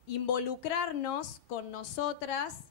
involucrarnos con nosotras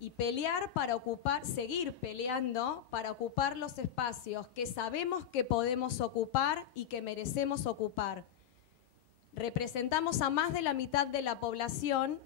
y pelear para seguir peleando para ocupar los espacios que sabemos que podemos ocupar y que merecemos ocupar. Representamos a más de la mitad de la población,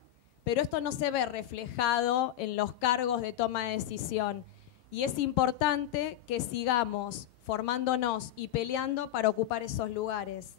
pero esto no se ve reflejado en los cargos de toma de decisión. Y es importante que sigamos formándonos y peleando para ocupar esos lugares.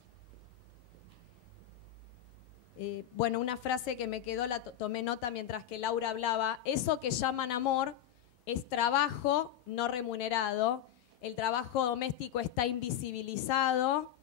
Bueno, una frase que me quedó, la tomé nota mientras que Laura hablaba, eso que llaman amor es trabajo no remunerado, el trabajo doméstico está invisibilizado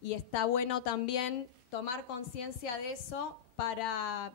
y está bueno también tomar conciencia de eso para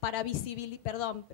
para visibilizarlo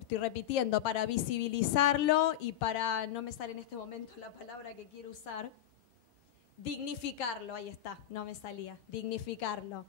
y para, no me sale en este momento la palabra que quiero usar, dignificarlo, ahí está, no me salía, dignificarlo.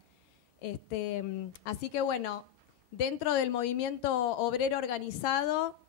Así que bueno, dentro del movimiento obrero organizado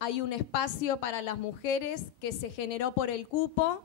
hay un espacio para las mujeres que se generó por el cupo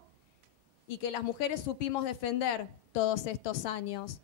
y que las mujeres supimos defender todos estos años.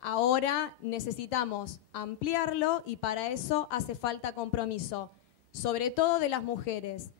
Ahora necesitamos ampliarlo y para eso hace falta compromiso, sobre todo de las mujeres.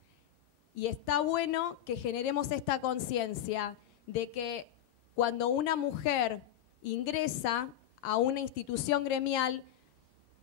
Y está bueno que generemos esta conciencia de que cuando una mujer ingresa a una institución gremial,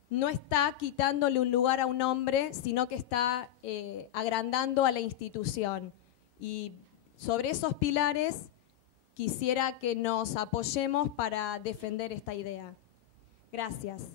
no está quitándole un lugar a un hombre, sino que está agrandando a la institución. Y sobre esos pilares quisiera que nos apoyemos para defender esta idea. Gracias.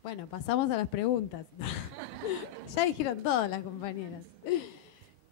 Bueno, pasamos a las preguntas. Ya dijeron todas las compañeras.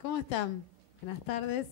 ¿Cómo están? Buenas tardes.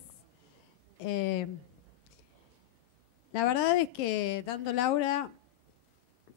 La verdad es que tanto Laura,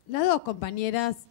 las dos compañeras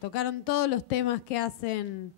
tocaron todos los temas que hacen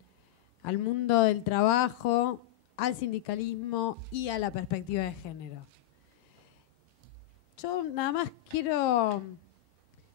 al mundo del trabajo, al sindicalismo y a la perspectiva de género. Yo nada más quiero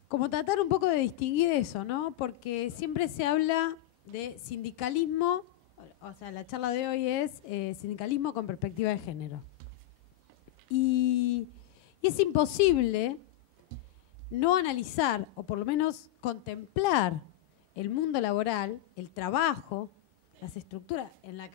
como tratar un poco de distinguir eso, ¿no? Porque siempre se habla de sindicalismo, o sea, la charla de hoy es sindicalismo con perspectiva de género. Y es imposible no analizar, o por lo menos contemplar el mundo laboral, el trabajo, las estructuras, en la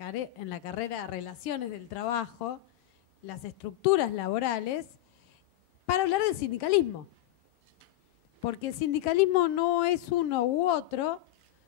carrera de relaciones del trabajo, las estructuras laborales, para hablar del sindicalismo. Porque el sindicalismo no es uno u otro,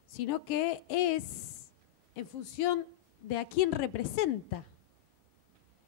sino que es en función de a quién representa.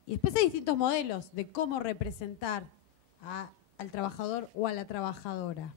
Y después hay distintos modelos de cómo representar al trabajador o a la trabajadora.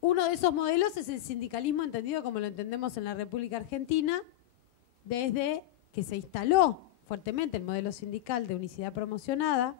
Uno de esos modelos es el sindicalismo entendido como lo entendemos en la República Argentina, desde que se instaló fuertemente el modelo sindical de unicidad promocionada,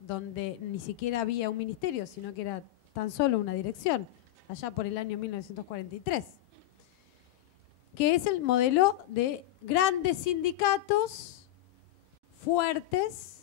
donde ni siquiera había un ministerio, sino que era tan solo una dirección, allá por el año 1943, que es el modelo de grandes sindicatos fuertes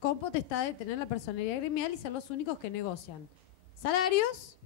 con potestad de tener la personería gremial y ser los únicos que negocian salarios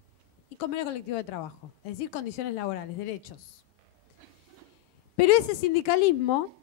y convenio colectivo de trabajo, es decir, condiciones laborales, derechos. Pero ese sindicalismo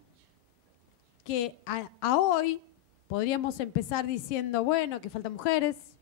que a hoy podríamos empezar diciendo, bueno, que faltan mujeres,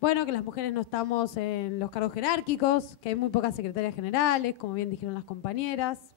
bueno, que las mujeres no estamos en los cargos jerárquicos, que hay muy pocas secretarias generales, como bien dijeron las compañeras,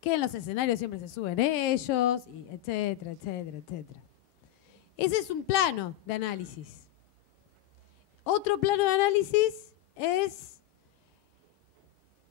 que en los escenarios siempre se suben ellos, y etcétera, etcétera, etcétera. Ese es un plano de análisis. Otro plano de análisis es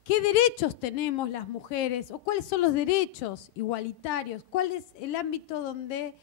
qué derechos tenemos las mujeres o cuáles son los derechos igualitarios, cuál es el ámbito donde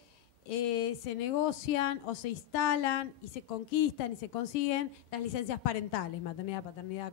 se negocian o se instalan y se conquistan y se consiguen las licencias parentales, maternidad, paternidad,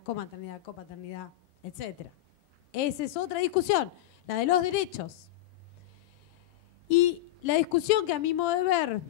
copaternidad, etcétera. Esa es otra discusión, la de los derechos. Y la discusión que a mi modo de ver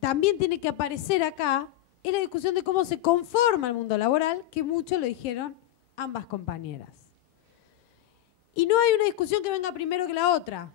también tiene que aparecer acá es la discusión de cómo se conforma el mundo laboral, que mucho lo dijeron ambas compañeras. Y no hay una discusión que venga primero que la otra.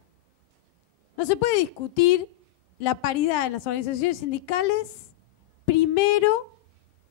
No se puede discutir la paridad en las organizaciones sindicales primero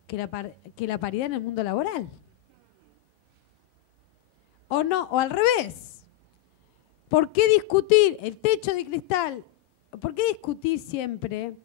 que la paridad en el mundo laboral. O no, o al revés. ¿Por qué discutir el techo de cristal? ¿Por qué discutir siempre,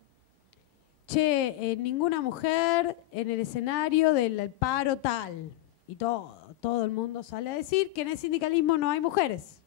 ninguna mujer en el escenario del paro tal? Y todo el mundo sale a decir que en el sindicalismo no hay mujeres.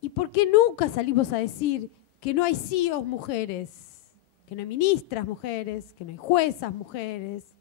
¿Y por qué nunca salimos a decir que no hay CEOs mujeres, que no hay ministras mujeres, que no hay juezas mujeres?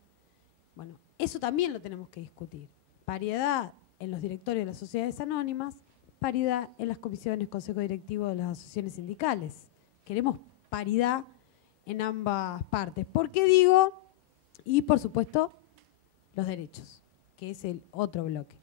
Bueno, eso también lo tenemos que discutir. Paridad en los directorios de las sociedades anónimas, paridad en las comisiones, consejo directivo de las asociaciones sindicales. Queremos paridad en ambas partes. ¿Por qué digo? Y por supuesto, los derechos. que es el otro bloque.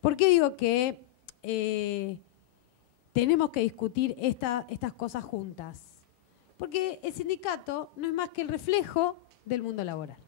¿Por qué digo que tenemos que discutir estas cosas juntas? Porque el sindicato no es más que el reflejo del mundo laboral.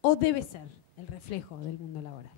O debe ser el reflejo del mundo laboral.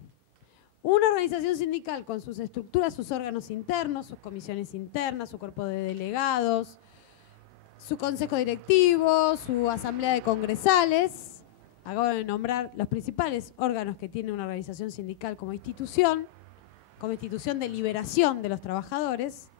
Una organización sindical con sus estructuras, sus órganos internos, sus comisiones internas, su cuerpo de delegados, su consejo directivo, su asamblea de congresales. Acabo de nombrar los principales órganos que tiene una organización sindical como institución de liberación de los trabajadores.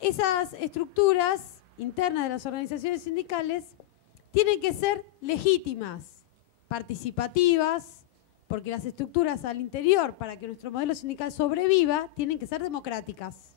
Esas estructuras internas de las organizaciones sindicales tienen que ser legítimas, participativas, porque las estructuras al interior, para que nuestro modelo sindical sobreviva, tienen que ser democráticas.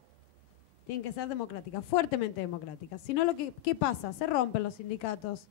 Tienen que ser democráticas, fuertemente democráticas. Si no, ¿qué pasa? Se rompen los sindicatos.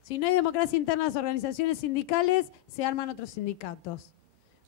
Si no hay democracia interna en las organizaciones sindicales, se arman otros sindicatos.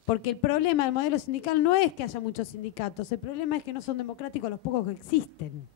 Porque el problema del modelo sindical no es que haya muchos sindicatos, el problema es que no son democráticos los pocos que existen.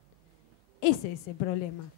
Ese es el problema.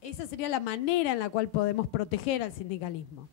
Esa sería la manera en la cual podemos proteger al sindicalismo.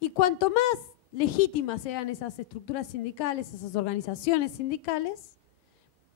Y cuanto más legítimas sean esas estructuras sindicales, esas organizaciones sindicales,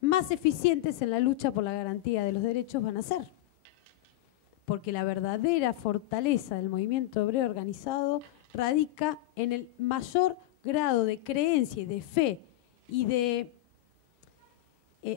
más eficientes en la lucha por la garantía de los derechos van a ser. Porque la verdadera fortaleza del movimiento obrero organizado radica en el mayor grado de creencia y de fe y de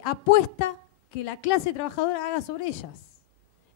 apuesta que la clase trabajadora haga sobre ellas.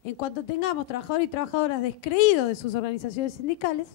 En cuanto tengamos trabajadores y trabajadoras descreídos de sus organizaciones sindicales,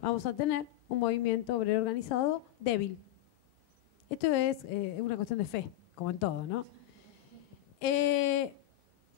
vamos a tener un movimiento obrero organizado débil. Esto es una cuestión de fe, como en todo, ¿no?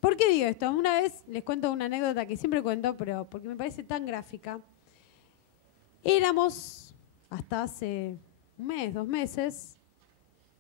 ¿Por qué digo esto? Una vez les cuento una anécdota que siempre cuento, pero porque me parece tan gráfica. Éramos, hasta hace un mes, 2 meses,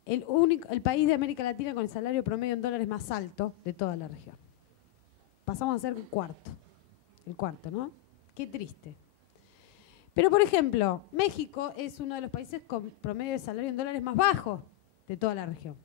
el país de América Latina con el salario promedio en dólares más alto de toda la región. Pasamos a ser el cuarto, ¿no? Qué triste. Pero, por ejemplo, México es uno de los países con promedio de salario en dólares más bajo de toda la región.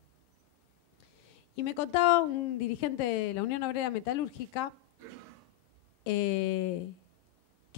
Y me contaba un dirigente de la Unión Obrera Metalúrgica que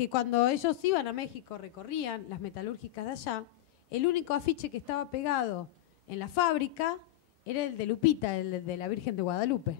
cuando ellos iban a México, recorrían las metalúrgicas de allá, el único afiche que estaba pegado en la fábrica era el de Lupita, el de la Virgen de Guadalupe.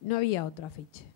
No había otro afiche.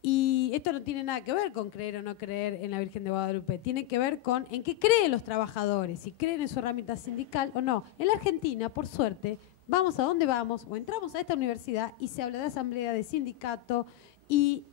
Y esto no tiene nada que ver con creer o no creer en la Virgen de Guadalupe. Tiene que ver con en qué creen los trabajadores, si creen en su herramienta sindical o no. En la Argentina, por suerte, vamos a donde vamos o entramos a esta universidad y se habla de asamblea, de sindicato y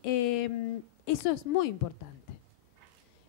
eso es muy importante.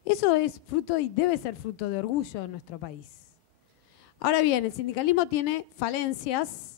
Eso es fruto y debe ser fruto de orgullo en nuestro país. Ahora bien, el sindicalismo tiene falencias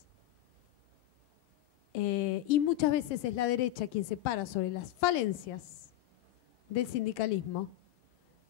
y muchas veces es la derecha quien se para sobre las falencias del sindicalismo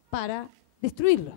para destruirlo,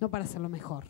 no para hacerlo mejor.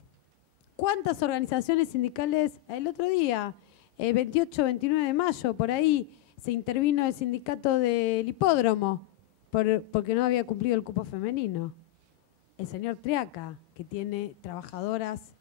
¿Cuántas organizaciones sindicales? El otro día, 28, 29 de mayo, por ahí, se intervino el sindicato del hipódromo porque no había cumplido el cupo femenino. El señor Triaca, que tiene trabajadoras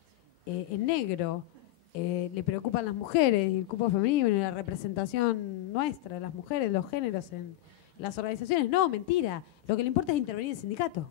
en negro, le preocupan las mujeres y el cupo femenino y la representación nuestra de las mujeres, los géneros en las organizaciones. No, mentira. Lo que le importa es intervenir el sindicato,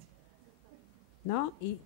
¿no? Y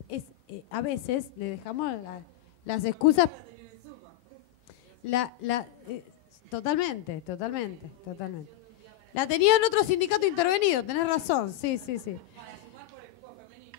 a veces le dejamos las excusas. Totalmente. La tenía en otro sindicato intervenido, tenés razón, sí.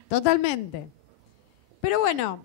Totalmente. Pero bueno,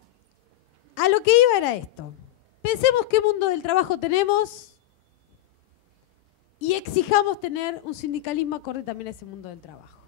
a lo que iba era esto. Pensemos qué mundo del trabajo tenemos y exijamos tener un sindicalismo acorde también a ese mundo del trabajo.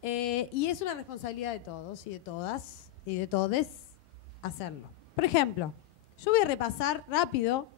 Y es una responsabilidad de todos y de todas y de todes hacerlo. Por ejemplo, yo voy a repasar rápido,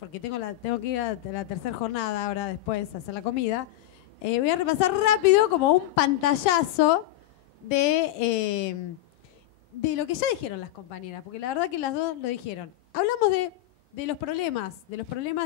porque tengo que ir a la tercera jornada ahora después a hacer la comida. Voy a repasar rápido como un pantallazo de lo que ya dijeron las compañeras, porque la verdad que las dos lo dijeron. Hablamos de los problemas de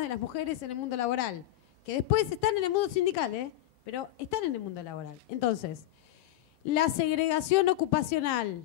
las mujeres en el mundo laboral, que después están en el mundo sindical, pero están en el mundo laboral. Entonces, la segregación ocupacional,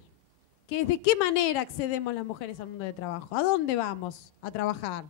que es de qué manera accedemos las mujeres al mundo de trabajo, a dónde vamos a trabajar,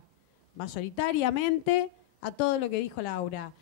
mayoritariamente a todo lo que dijo Laura,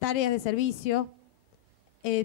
tareas de servicio,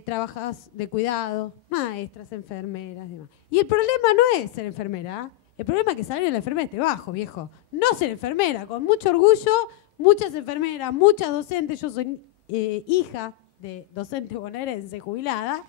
trabajadoras de cuidado, maestras, enfermeras, demás. Y el problema no es ser enfermera. El problema es que el salario de la enfermera esté bajo, viejo. No ser enfermera, con mucho orgullo, muchas enfermeras, muchas docentes. Yo soy hija de docente bonaerense jubilada.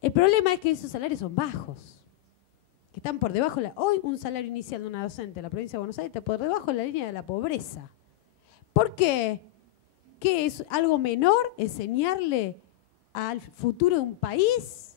El problema es que esos salarios son bajos, que están por debajo. Hoy un salario inicial de una docente en la provincia de Buenos Aires está por debajo de la línea de la pobreza. ¿Por qué? ¿Qué es algo menor enseñarle al futuro de un país?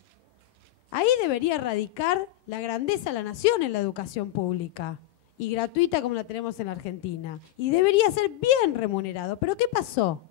Ahí debería radicar la grandeza de la nación en la educación pública y gratuita como la tenemos en la Argentina. Y debería ser bien remunerado. ¿Pero qué pasó?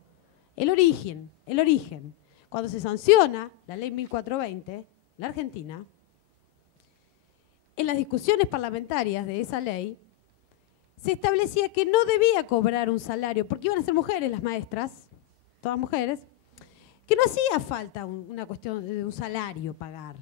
El origen. Cuando se sanciona la ley 1420, la Argentina, en las discusiones parlamentarias de esa ley, se establecía que no debía cobrar un salario, porque iban a ser mujeres las maestras, todas mujeres, que no hacía falta una cuestión de un salario pagar.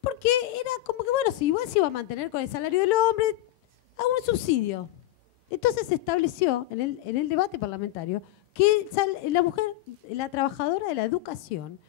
Porque era como que, bueno, si igual se iba a mantener con el salario del hombre, a un subsidio. Entonces se estableció en el debate parlamentario que la mujer, la trabajadora de la educación,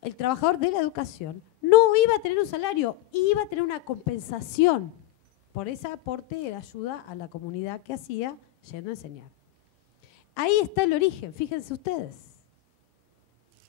el trabajador de la educación, no iba a tener un salario, iba a tener una compensación por ese aporte de ayuda a la comunidad que hacía yendo a enseñar. Ahí está el origen, fíjense ustedes.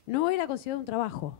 No era considerado un trabajo,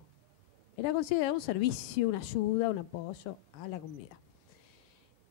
era considerado un servicio, una ayuda, un apoyo a la comunidad.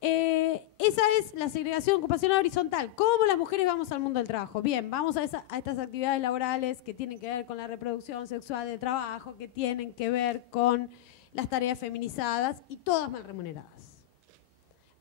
Esa es la segregación ocupacional horizontal. ¿Cómo las mujeres vamos al mundo del trabajo? Bien, vamos a estas actividades laborales que tienen que ver con la reproducción sexual del trabajo, que tienen que ver con las tareas feminizadas y todas mal remuneradas.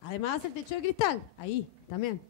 Además, el techo de cristal, ahí también.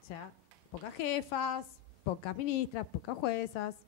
O sea, pocas jefas, pocas ministras, pocas juezas.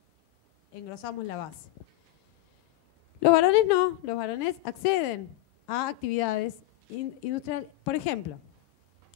Engrosamos la base. Los varones no, los varones acceden a actividades industriales, por ejemplo,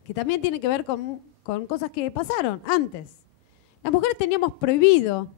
que también tiene que ver con cosas que pasaron antes. Las mujeres teníamos prohibido,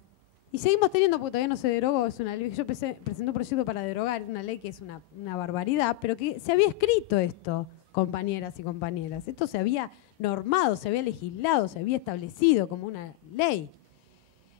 y seguimos teniendo porque todavía no se derogó, es una ley, yo presenté un proyecto para derogar una ley que es una barbaridad, pero que se había escrito esto, compañeras y compañeras. Esto se había normado, se había legislado, se había establecido como una ley.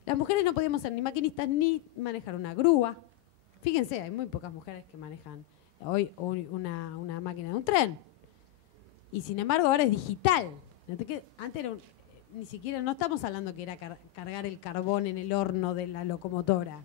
Las mujeres no podíamos ser ni maquinistas ni manejar una grúa. Fíjense, hay muy pocas mujeres que manejan hoy una máquina de un tren. Y sin embargo ahora es digital. Antes era ni siquiera, no estamos hablando que era cargar el carbón en el horno de la locomotora.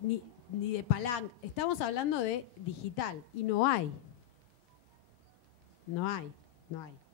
Ni de palanca. Estamos hablando de digital. Y no hay. No hay.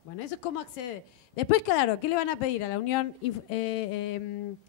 Bueno, eso es cómo accede. Después, claro, ¿qué le van a pedir a la Unión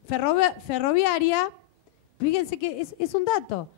Ferroviaria? Fíjense que es un dato.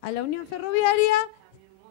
A la Unión Ferroviaria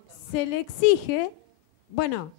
se le exige, bueno.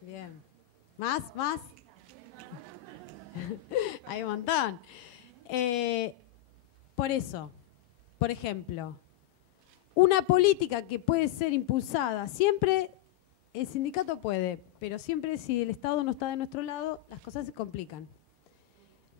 Bien. ¿Más? Hay un montón. Por eso, por ejemplo, una política que puede ser impulsada, siempre el sindicato puede, pero siempre si el Estado no está de nuestro lado, las cosas se complican.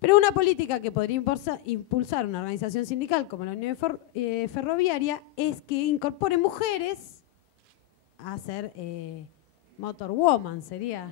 Pero una política que podría impulsar una organización sindical como la Unión Ferroviaria es que incorpore mujeres a ser motor woman, sería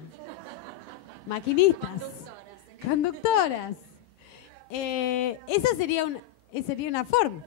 maquinistas, conductoras. Esa sería una forma.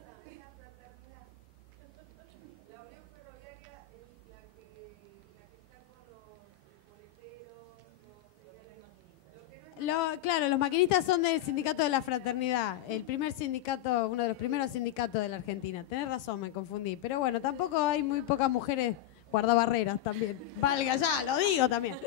Claro, los maquinistas son del sindicato de la fraternidad, el primer sindicato, uno de los primeros sindicatos de la Argentina. Tenés razón, me confundí. Pero bueno, tampoco hay muy pocas mujeres guardabarreras también. Valga ya, lo digo también.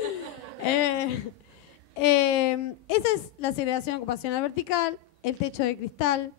Esa es la segregación ocupacional vertical, el techo de cristal.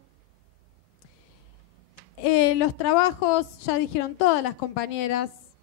Los trabajos, ya dijeron todas las compañeras.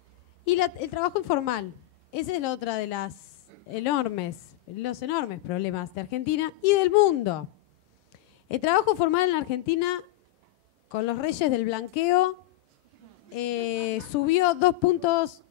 Y el trabajo informal. Esa es la otra de los enormes problemas de Argentina y del mundo. El trabajo formal en la Argentina, con los reyes del blanqueo, subió 2,5 puntos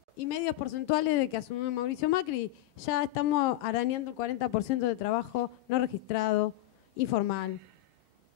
porcentuales de que asumió Mauricio Macri. Ya estamos arañando el 40% de trabajo no registrado, informal,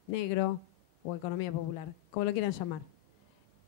negro o economía popular, como lo quieran llamar.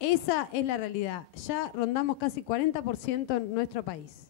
Esa es la realidad. Ya rondamos casi 40% en nuestro país.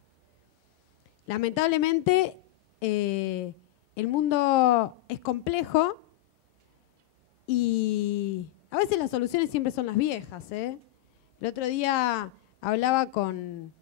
Lamentablemente, el mundo es complejo y a veces las soluciones siempre son las viejas. El otro día hablaba con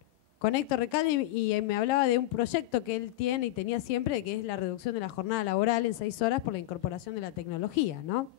Héctor Recalde y me hablaba de un proyecto que él tiene y tenía siempre, que es la reducción de la jornada laboral en 6 horas por la incorporación de la tecnología, ¿no?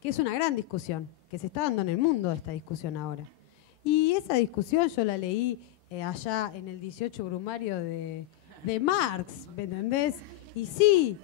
Que es una gran discusión, que se está dando en el mundo esta discusión ahora. Y esa discusión yo la leí allá en el 18 Brumario de Marx, ¿me entendés? Y sí,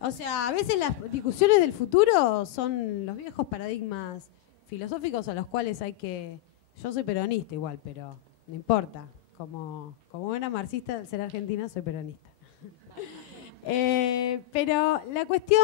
o sea, a veces las discusiones del futuro son los viejos paradigmas filosóficos a los cuales hay que... Yo soy peronista igual, pero no importa. Como buena marxista, al ser argentina, soy peronista. Pero la cuestión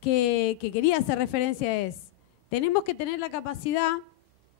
que quería hacer referencia es, tenemos que tener la capacidad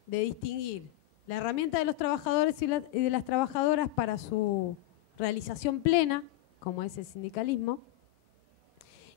de distinguir la herramienta de los trabajadores y de las trabajadoras para su realización plena, como es el sindicalismo,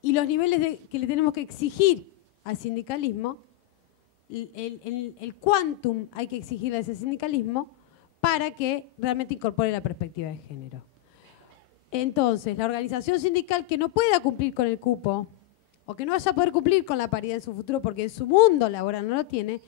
y los niveles que le tenemos que exigir al sindicalismo, el quantum hay que exigirle a ese sindicalismo para que realmente incorpore la perspectiva de género. Entonces, la organización sindical que no pueda cumplir con el cupo o que no vaya a poder cumplir con la paridad en su futuro porque en su mundo laboral no lo tiene,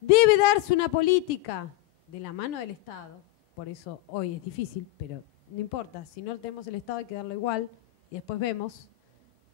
debe darse una política de la mano del Estado. Por eso hoy es difícil, pero no importa. Si no tenemos el Estado hay que darlo igual y después vemos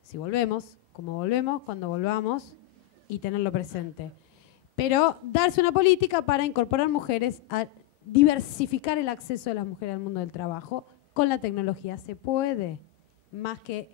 si volvemos, cómo volvemos, cuando volvamos y tenerlo presente. Pero darse una política para incorporar mujeres, a diversificar el acceso de las mujeres al mundo del trabajo. Con la tecnología se puede,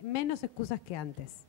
menos excusas que antes.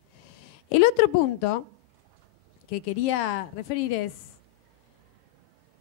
El otro punto que quería referir es,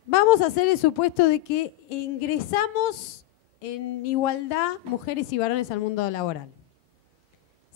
vamos a hacer el supuesto de que ingresamos en igualdad mujeres y varones al mundo laboral.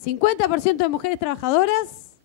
50% de mujeres trabajadoras,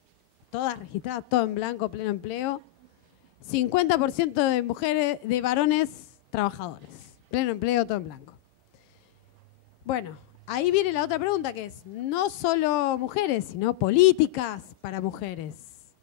todas registradas, todo en blanco, pleno empleo. 50% de mujeres, de varones trabajadores, pleno empleo, todo en blanco. Bueno, ahí viene la otra pregunta que es, no solo mujeres, sino políticas para mujeres.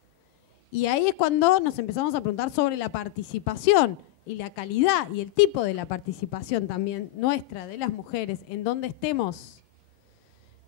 Y ahí es cuando nos empezamos a preguntar sobre la participación y la calidad y el tipo de la participación también nuestra, de las mujeres, en donde estemos.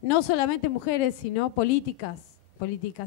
No solamente mujeres, sino políticas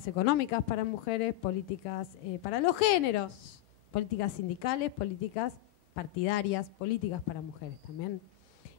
económicas para mujeres, políticas para los géneros, políticas sindicales, políticas partidarias, políticas para mujeres también.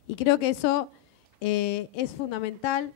Y creo que eso es fundamental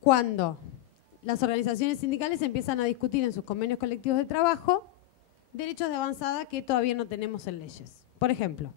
cuando las organizaciones sindicales empiezan a discutir en sus convenios colectivos de trabajo derechos de avanzada que todavía no tenemos en leyes. Por ejemplo,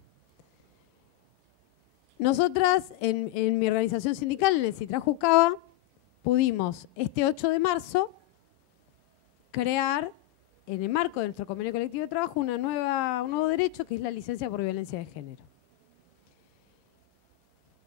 nosotras en mi organización sindical, en el CITRA Jucaba, pudimos este 8 de marzo crear, en el marco de nuestro convenio colectivo de trabajo, un nuevo derecho que es la licencia por violencia de género.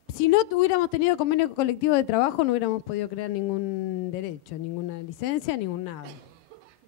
Si no hubiéramos tenido convenio colectivo de trabajo, no hubiéramos podido crear ningún derecho, ninguna licencia, ningún nada.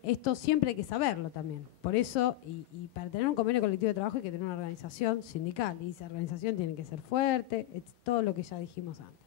Esto siempre hay que saberlo también. Por eso, y para tener un convenio colectivo de trabajo hay que tener una organización sindical. Y esa organización tiene que ser fuerte, es todo lo que ya dijimos antes.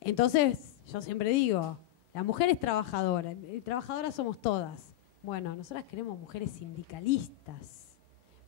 Entonces, yo siempre digo, la mujer es trabajadora, y trabajadoras somos todas. Bueno, nosotras queremos mujeres sindicalistas,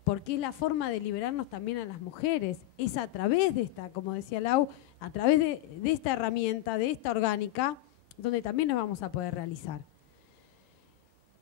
porque es la forma de liberarnos también a las mujeres. Es a través de esta, como decía Lau, a través de esta herramienta, de esta orgánica, donde también nos vamos a poder realizar.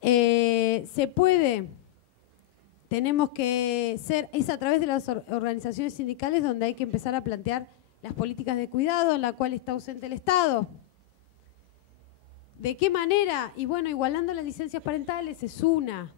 Se puede, tenemos que ser, es a través de las organizaciones sindicales donde hay que empezar a plantear las políticas de cuidado en la cual está ausente el Estado. ¿De qué manera? Y bueno, igualando las licencias parentales es una.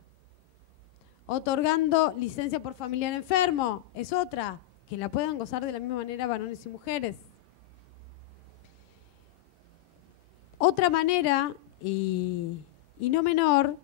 Otorgando licencia por familiar enfermo es otra. Que la puedan gozar de la misma manera varones y mujeres. Otra manera, y no menor,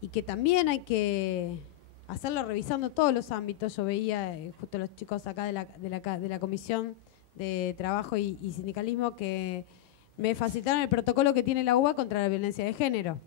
y que también hay que hacerlo revisando todos los ámbitos. Yo veía justo los chicos acá de la Comisión de Trabajo y Sindicalismo que me facilitaron el protocolo que tiene la UBA contra la violencia de género,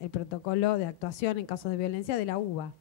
el protocolo de actuación en casos de violencia de la UBA.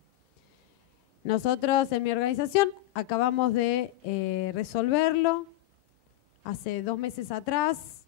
Nosotros en mi organización acabamos de resolverlo hace 2 meses atrás.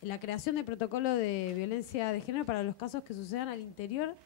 la creación de protocolo de violencia de género para los casos que sucedan al interior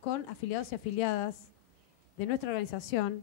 con afiliados y afiliadas de nuestra organización,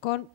con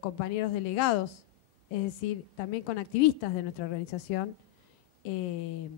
compañeros delegados, es decir, también con activistas de nuestra organización de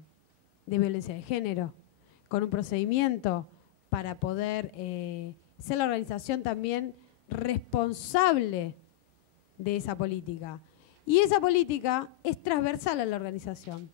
violencia de género, con un procedimiento para poder ser la organización también responsable de esa política. Y esa política es transversal a la organización,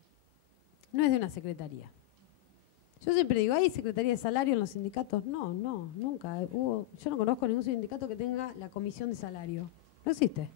no es de una secretaría. Yo siempre digo, ¿hay secretaría de salario en los sindicatos? No, nunca. Yo no conozco ningún sindicato que tenga la comisión de salario. No existe.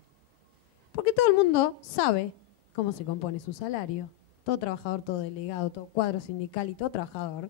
Porque todo el mundo sabe cómo se compone su salario. Todo trabajador, todo delegado, todo cuadro sindical y todo trabajador.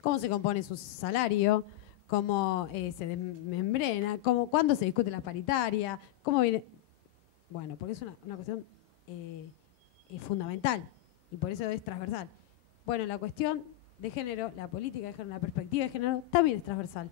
Cómo se compone su salario, cómo se desmembrena, cuándo se discute la paritaria, cómo viene... Bueno, porque es una cuestión fundamental y por eso es transversal. Bueno, la cuestión de género, la política de género, la perspectiva de género, también es transversal.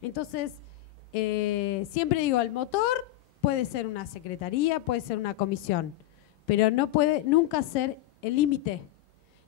Entonces, siempre digo, el motor puede ser una secretaría, puede ser una comisión, pero no puede nunca ser el límite,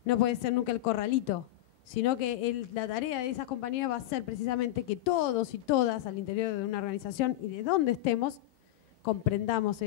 no puede ser nunca el corralito, sino que la tarea de esas compañías va a ser precisamente que todos y todas al interior de una organización y de donde estemos, comprendamos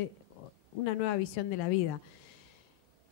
una nueva visión de la vida.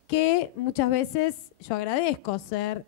Que muchas veces yo agradezco ser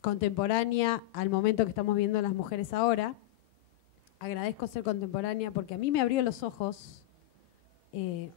contemporánea al momento que estamos viendo las mujeres ahora. Agradezco ser contemporánea porque a mí me abrió los ojos,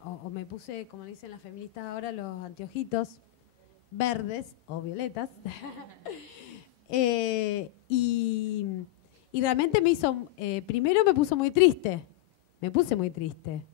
o me puse, como dicen las feministas ahora, los anteojitos verdes o violetas. Y realmente me hizo, primero me puso muy triste, me puse muy triste,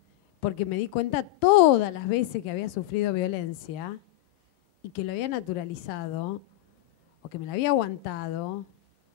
porque me di cuenta todas las veces que había sufrido violencia y que lo había naturalizado, o que me lo había aguantado,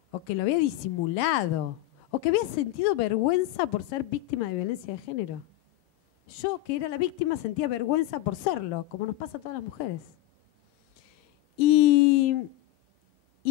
o que lo había disimulado, o que había sentido vergüenza por ser víctima de violencia de género. Yo, que era la víctima, sentía vergüenza por serlo, como nos pasa a todas las mujeres. Y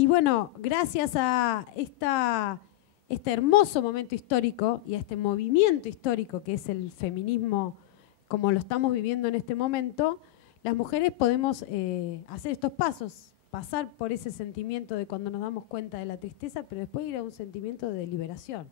bueno, gracias a este hermoso momento histórico y a este movimiento histórico que es el feminismo, como lo estamos viviendo en este momento, las mujeres podemos hacer estos pasos, pasar por ese sentimiento de cuando nos damos cuenta de la tristeza, pero después ir a un sentimiento de liberación,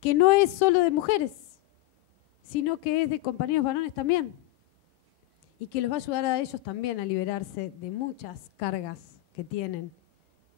que no es solo de mujeres, sino que es de compañeros varones también, y que los va a ayudar a ellos también a liberarse de muchas cargas que tienen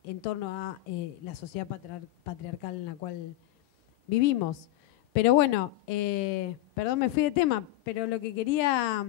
en torno a la sociedad patriarcal en la cual vivimos. Pero bueno, perdón, me fui de tema, pero lo que quería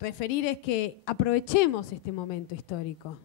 referir es que aprovechemos este momento histórico.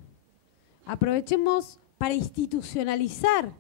Aprovechemos para institucionalizar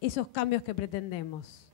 esos cambios que pretendemos.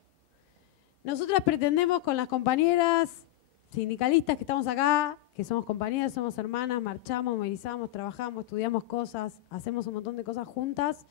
Nosotras pretendemos con las compañeras sindicalistas que estamos acá, que somos compañeras, somos hermanas, marchamos, movilizamos, trabajamos, estudiamos cosas, hacemos un montón de cosas juntas.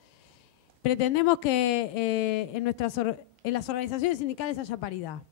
Pretendemos que en las organizaciones sindicales haya paridad.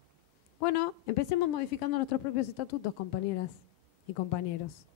Bueno, empecemos modificando nuestros propios estatutos, compañeras y compañeros.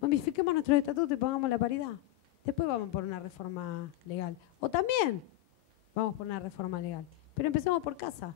Modifiquemos nuestros estatutos y pongamos la paridad. Después vamos por una reforma legal. O también vamos por una reforma legal. Pero empecemos por casa.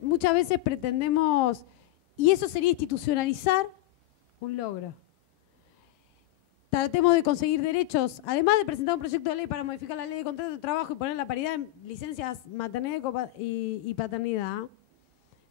Muchas veces pretendemos, y eso sería institucionalizar un logro. Tratemos de conseguir derechos, además de presentar un proyecto de ley para modificar la ley de contrato de trabajo y poner la paridad en licencias maternidad y paternidad.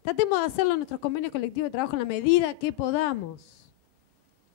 Tratemos de hacerlo en nuestros convenios colectivos de trabajo en la medida que podamos.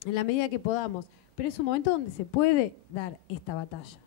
En la medida que podamos. Pero es un momento donde se puede dar esta batalla.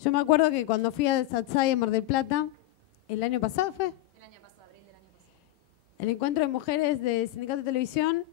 Yo me acuerdo que cuando fui a Satsai en Mar del Plata, ¿el año pasado fue? El año pasado, abril del año pasado. El encuentro de mujeres del Sindicato de Televisión,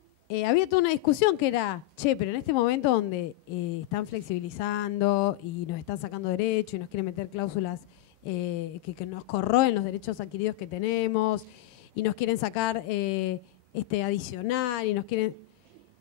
había toda una discusión que era, pero en este momento donde están flexibilizando y nos están sacando derechos y nos quieren meter cláusulas que nos corroen los derechos adquiridos que tenemos y nos quieren sacar adicional y nos quieren...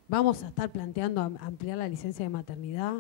Vamos a estar planteando ampliar la licencia de maternidad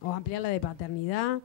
o ampliar la de paternidad.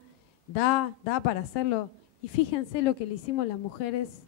Da para hacerlo. Y fíjense lo que le hicimos las mujeres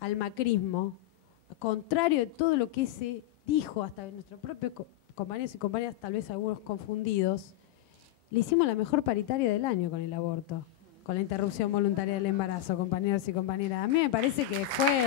al macrismo, contrario de todo lo que se dijo hasta de nuestros propios compañeros y compañeras, tal vez algunos confundidos, le hicimos la mejor paritaria del año con el aborto, con la interrupción voluntaria del embarazo, compañeros y compañeras. A mí me parece que fue...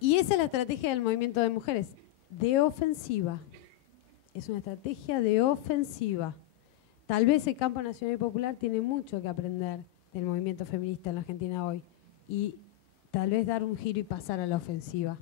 Y esa es la estrategia del movimiento de mujeres, de ofensiva. Es una estrategia de ofensiva. Tal vez el campo nacional y popular tiene mucho que aprender del movimiento feminista en la Argentina hoy y tal vez dar un giro y pasar a la ofensiva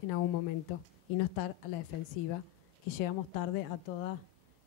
en algún momento y no estar a la defensiva, que llegamos tarde a todas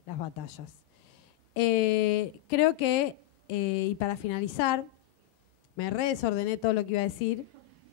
las batallas. Creo que, y para finalizar, me desordené todo lo que iba a decir,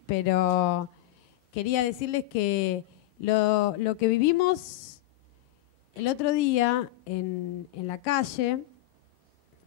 pero quería decirles que lo que vivimos el otro día en la calle,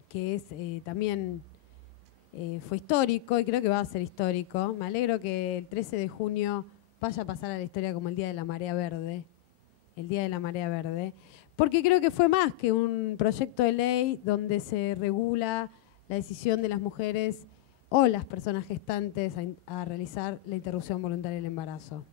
que es también fue histórico y creo que va a ser histórico. Me alegro que el 13 de junio vaya a pasar a la historia como el Día de la Marea Verde, el Día de la Marea Verde, porque creo que fue más que un proyecto de ley donde se regula la decisión de las mujeres o las personas gestantes a realizar la interrupción voluntaria del embarazo.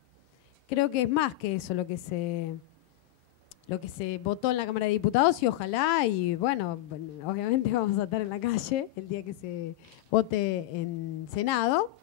Creo que es más que eso lo que se votó en la Cámara de Diputados y ojalá, y bueno, obviamente vamos a estar en la calle el día que se vote en Senado,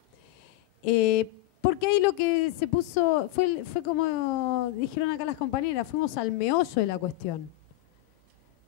porque ahí lo que se puso fue como dijeron acá las compañeras, fuimos al meollo de la cuestión.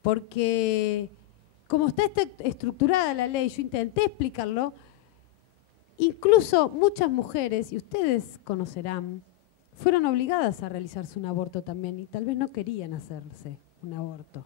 Porque como está estructurada la ley, yo intenté explicarlo, incluso muchas mujeres, y ustedes conocerán, fueron obligadas a realizarse un aborto también y tal vez no querían hacerse un aborto.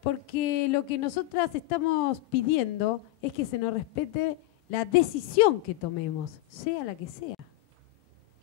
Porque lo que nosotras estamos pidiendo es que se nos respete la decisión que tomemos, sea la que sea.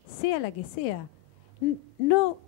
Sea la que sea. No,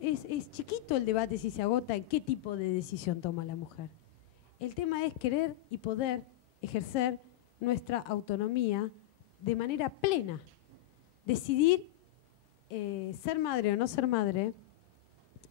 es chiquito el debate si se agota en qué tipo de decisión toma la mujer. El tema es querer y poder ejercer nuestra autonomía de manera plena. Decidir ser madre o no ser madre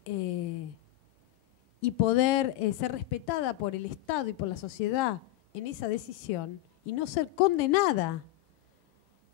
y poder ser respetada por el Estado y por la sociedad en esa decisión y no ser condenada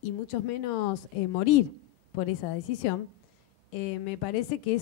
y mucho menos morir por esa decisión, me parece que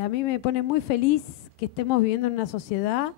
a mí me pone muy feliz que estemos viviendo en una sociedad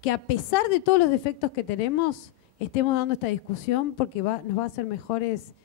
que a pesar de todos los defectos que tenemos, estemos dando esta discusión porque nos va a hacer mejores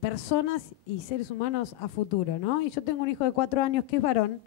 personas y seres humanos a futuro, ¿no? Y yo tengo un hijo de 4 años que es varón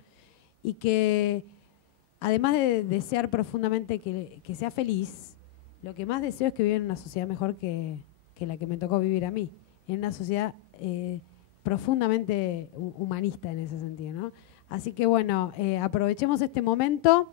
y que además de desear profundamente que sea feliz, lo que más deseo es que viva en una sociedad mejor que la que me tocó vivir a mí, en una sociedad profundamente humanista en ese sentido, ¿no? Así que bueno, aprovechemos este momento,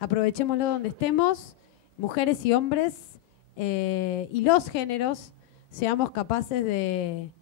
aprovechémoslo donde estemos, mujeres y hombres y los géneros, seamos capaces de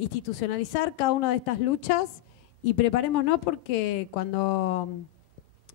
institucionalizar cada una de estas luchas y preparémonos porque cuando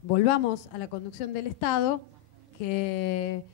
volvamos a la conducción del Estado, que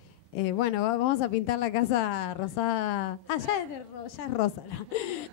bueno, vamos a pintar la casa rosada. Ah, ya es rosa, ¿no?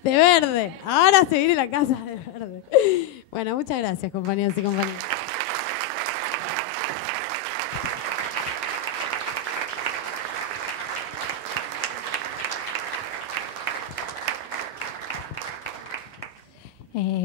De verde. Ahora se viene la casa de verde. Bueno, muchas gracias, compañeros y compañeras.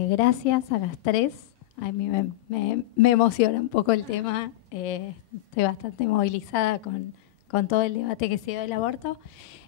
Gracias a las tres. A mí me emociona un poco el tema. Estoy bastante movilizada con todo el debate que se dio del aborto.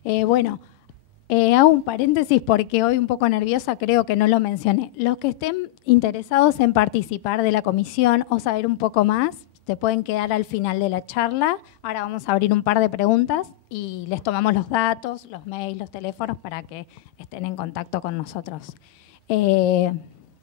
Hago un paréntesis porque hoy un poco nerviosa, creo que no lo mencioné. Los que estén interesados en participar de la comisión o saber un poco más, se pueden quedar al final de la charla. Ahora vamos a abrir un par de preguntas y les tomamos los datos, los mails, los teléfonos para que estén en contacto con nosotros.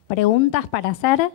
¿Preguntas para hacer?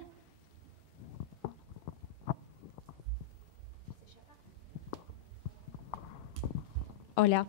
Hola.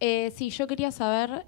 Sí, yo quería saber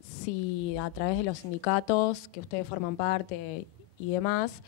si a través de los sindicatos que ustedes forman parte y demás,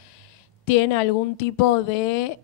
tiene algún tipo de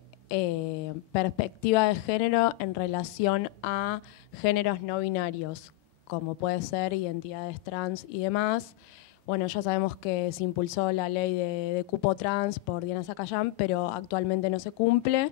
perspectiva de género en relación a géneros no binarios, como puede ser identidades trans y demás. Bueno, ya sabemos que se impulsó la ley de cupo trans por Diana Zacayán, pero actualmente no se cumple.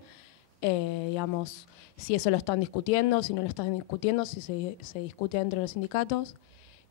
Digamos, si eso lo están discutiendo, si no lo están discutiendo, si se discute dentro de los sindicatos.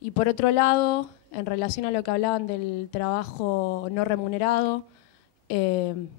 Y por otro lado, en relación a lo que hablaban del trabajo no remunerado,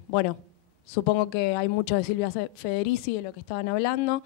bueno, supongo que hay mucho de Silvia Federici de lo que estaban hablando,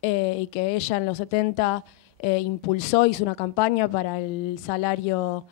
y que ella en los 70 impulsó, hizo una campaña para el salario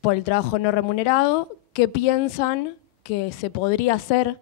por el trabajo no remunerado. ¿Qué piensan que se podría hacer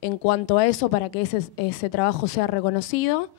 en cuanto a eso para que ese trabajo sea reconocido?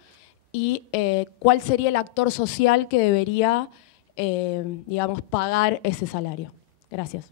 Y ¿cuál sería el actor social que debería, digamos, pagar ese salario? Gracias.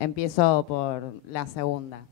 Empiezo por la segunda.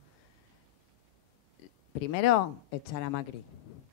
Primero, echar a Macri.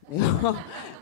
Digo,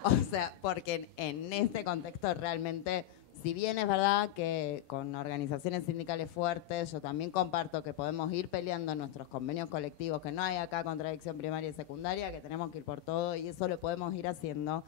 o sea, porque en este contexto realmente, si bien es verdad que con organizaciones sindicales fuertes, yo también comparto que podemos ir peleando nuestros convenios colectivos, que no hay acá contradicción primaria y secundaria, que tenemos que ir por todo y eso lo podemos ir haciendo.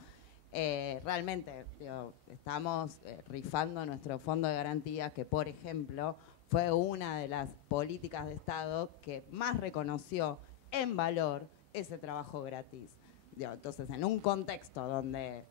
Realmente, digo, estamos rifando nuestro fondo de garantías, que por ejemplo fue una de las políticas de Estado que más reconoció en valor ese trabajo gratis. Digo, entonces, en un contexto donde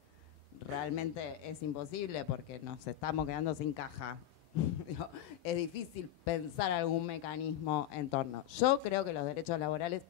realmente es imposible porque nos estamos quedando sin caja, digo, es difícil pensar algún mecanismo en torno. Yo creo que los derechos laborales,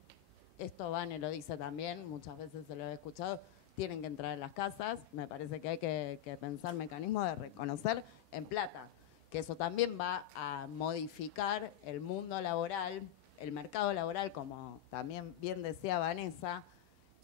esto Vane lo dice también, muchas veces se lo he escuchado, tienen que entrar en las casas. Me parece que hay que pensar mecanismos de reconocer en plata, que eso también va a modificar el mundo laboral, el mercado laboral, como también bien decía Vanessa,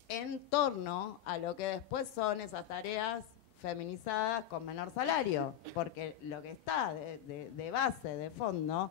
en torno a lo que después son esas tareas feminizadas con menor salario, porque lo que está de base, de fondo,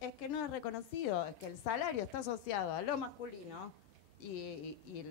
es que no es reconocido, es que el salario está asociado a lo masculino y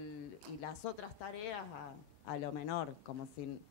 las otras tareas a lo menor, como si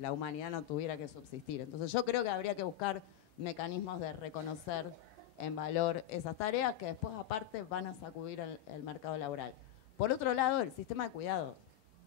la humanidad no tuviera que subsistir. Entonces yo creo que habría que buscar mecanismos de reconocer en valor esas tareas que después aparte van a sacudir el mercado laboral. Por otro lado, el sistema de cuidados.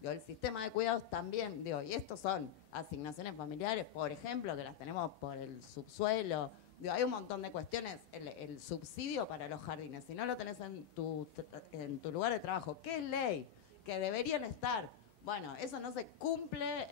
El sistema de cuidados también, y estos son asignaciones familiares, por ejemplo, que las tenemos por el subsuelo. Hay un montón de cuestiones. El subsidio para los jardines, si no lo tenés en tu lugar de trabajo, ¿qué es ley? Que deberían estar. Bueno, eso no se cumple,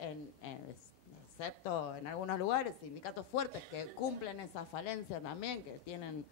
excepto en algunos lugares, sindicatos fuertes que cumplen esa falencia también, que tienen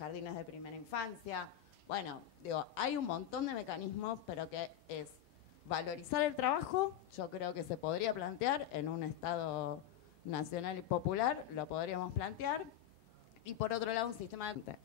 jardines de primera infancia. Bueno, hay un montón de mecanismos, pero que es valorizar el trabajo. Yo creo que se podría plantear en un Estado nacional y popular, lo podríamos plantear. Y por otro lado, un sistema de...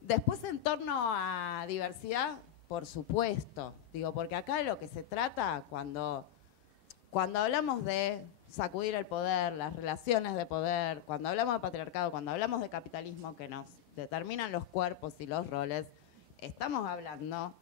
Después, en torno a diversidad, por supuesto, porque acá lo que se trata cuando hablamos de sacudir el poder, las relaciones de poder, cuando hablamos de patriarcado, cuando hablamos de capitalismo que nos determinan los cuerpos y los roles, estamos hablando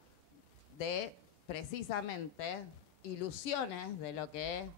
de precisamente ilusiones de lo que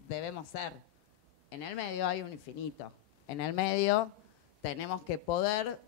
debemos ser. En el medio hay un infinito. En el medio tenemos que poder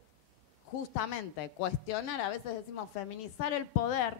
justamente cuestionar, a veces decimos feminizar el poder,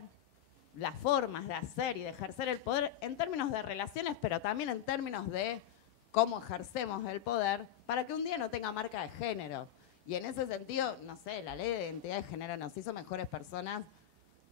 las formas de hacer y de ejercer el poder en términos de relaciones, pero también en términos de cómo ejercemos el poder, para que un día no tenga marca de género. Y en ese sentido, no sé, la ley de identidad de género nos hizo mejores personas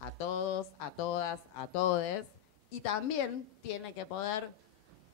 a todos, a todas, a todes, y también tiene que poder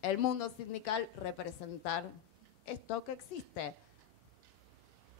el mundo sindical representar esto que existe.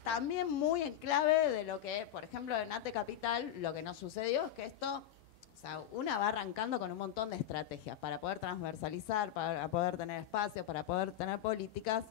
También muy en clave de lo que, por ejemplo, en ATE Capital, lo que nos sucedió es que esto, o sea, una va arrancando con un montón de estrategias para poder transversalizar, para poder tener espacios, para poder tener políticas,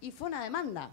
y fue una demanda.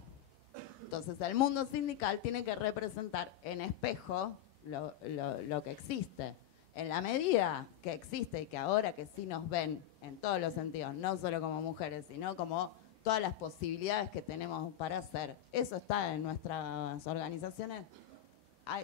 Entonces, el mundo sindical tiene que representar en espejo lo que existe. En la medida que existe y que ahora que sí nos ven en todos los sentidos, no solo como mujeres, sino como todas las posibilidades que tenemos para hacer, eso está en nuestras organizaciones,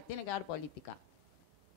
tiene que haber política.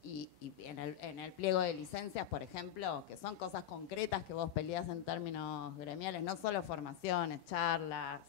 Y en el pliego de licencias, por ejemplo, que son cosas concretas que vos peleás en términos gremiales, no solo formaciones, charlas,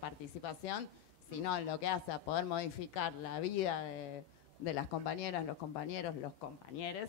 participación, sino lo que hace a poder modificar la vida de las compañeras, los compañeros, los compañeros.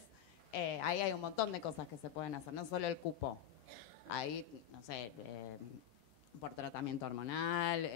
Ahí hay un montón de cosas que se pueden hacer, no solo el cupo. Ahí, no sé, por tratamiento hormonal,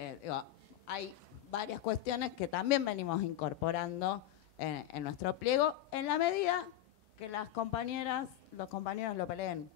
hay varias cuestiones que también venimos incorporando en nuestro pliego, en la medida que las compañeras, los compañeros lo peleen.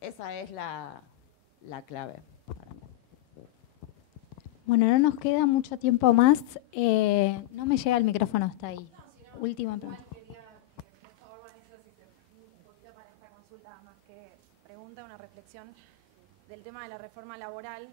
Esa es la clave para mí. Bueno, no nos queda mucho tiempo más. No me llega el micrófono hasta ahí. Última pregunta. reflexión del tema de la reforma laboral,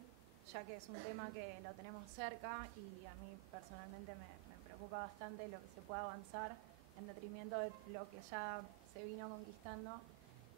ya que es un tema que lo tenemos cerca y a mí personalmente me preocupa bastante lo que se pueda avanzar en detrimento de lo que ya se vino conquistando.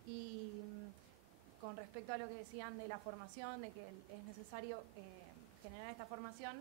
Y con respecto a lo que decían de la formación, de que es necesario generar esta formación,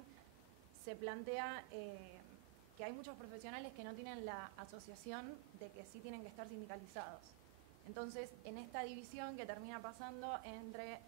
se plantea que hay muchos profesionales que no tienen la asociación de que sí tienen que estar sindicalizados. Entonces, en esta división que termina pasando entre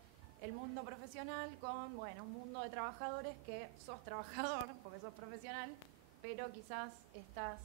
el mundo profesional con, bueno, un mundo de trabajadores que sos trabajador, porque sos profesional, pero quizás estás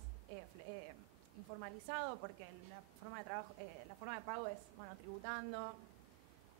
informalizado porque la forma de trabajo, la forma de pago es, bueno, tributando.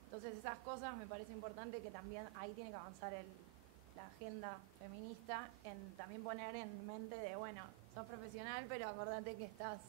Entonces, esas cosas me parece importante que también ahí tiene que avanzar la agenda feminista, en también poner en mente de, bueno, sos profesional, pero acordate que estás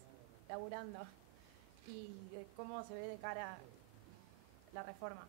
laburando, y de cómo se ve de cara la reforma.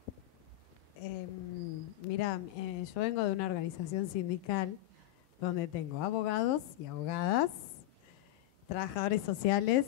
Mira, yo vengo de una organización sindical donde tengo abogados y abogadas, trabajadores sociales,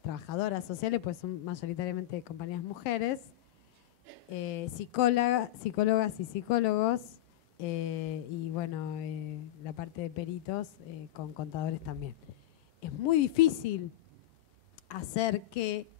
trabajadoras sociales, pues son mayoritariamente compañías mujeres, psicólogas y psicólogos, y bueno, la parte de peritos con contadores también. Es muy difícil hacer que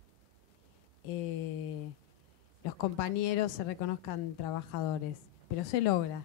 los compañeros se reconozcan trabajadores, pero se logra,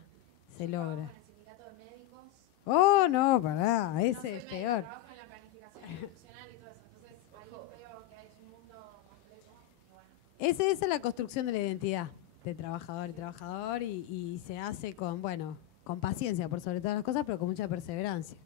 se logra. ¿En el sindicato de médicos? Oh, no, pará, ese es peor. Trabajo en la planificación institucional y todo eso, entonces ahí veo que es un mundo complejo. Bueno. Esa es la construcción de la identidad de trabajador y trabajador, y se hace con, bueno, con paciencia por sobre todas las cosas, pero con mucha perseverancia.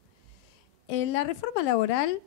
En la reforma laboral,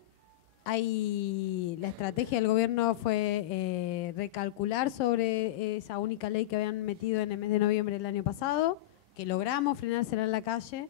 la estrategia del gobierno fue recalcular sobre esa única ley que habían metido en el mes de noviembre del año pasado, que logramos frenársela en la calle,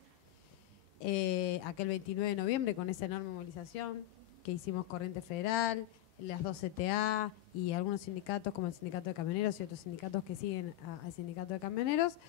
aquel 29 de noviembre con esa enorme movilización que hicimos Corriente Federal, las dos CTA y algunos sindicatos como el Sindicato de Camioneros y otros sindicatos que siguen al Sindicato de Camioneros.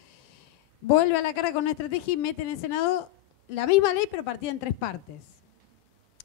Vuelve a la cara con una estrategia y mete en el Senado la misma ley, pero partida en 3 partes.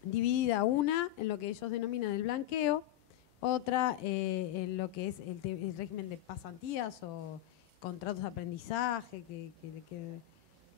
Dividida una en lo que ellos denominan el blanqueo, otra en lo que es el régimen de pasantías o contratos de aprendizaje, que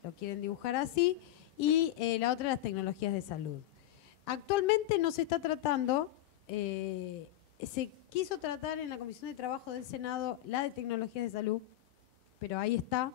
lo quieren dibujar así, y la otra las tecnologías de salud. Actualmente no se está tratando, se quiso tratar en la Comisión de Trabajo del Senado la de tecnologías de salud, pero ahí está,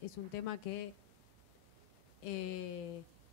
es un tema que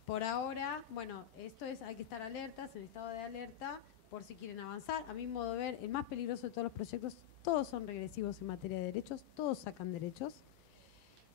por ahora, bueno, hay que estar alertas, en estado de alerta, por si quieren avanzar. A mi modo de ver, el más peligroso de todos los proyectos, todos son regresivos en materia de derechos, todos sacan derechos.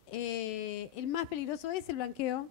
El más peligroso es el blanqueo,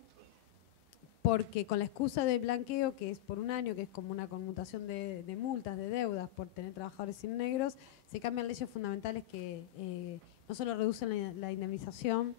porque con la excusa del blanqueo, que es por un año, que es como una conmutación de multas, de deudas, por tener trabajadores sin negros, se cambian leyes fundamentales que no solo reducen la indemnización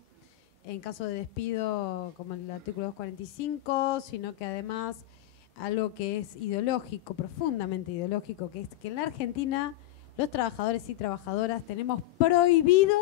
en caso de despido, como el artículo 245, sino que además algo que es ideológico, profundamente ideológico, que es que en la Argentina los trabajadores y trabajadoras tenemos prohibido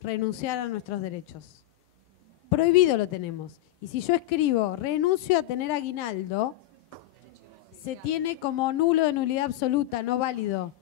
renunciar a nuestros derechos. Prohibido lo tenemos. Y si yo escribo renuncio a tener aguinaldo, se tiene como nulo, de nulidad absoluta, no válido.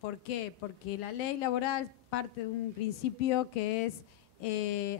¿Por qué? Porque la ley laboral parte de un principio que es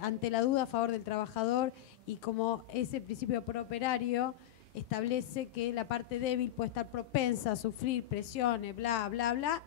ante la duda a favor del trabajador, y como ese principio prooperario establece que la parte débil puede estar propensa a sufrir presiones, bla, bla, bla,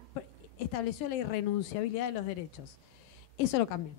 estableció la irrenunciabilidad de los derechos. Eso lo cambian.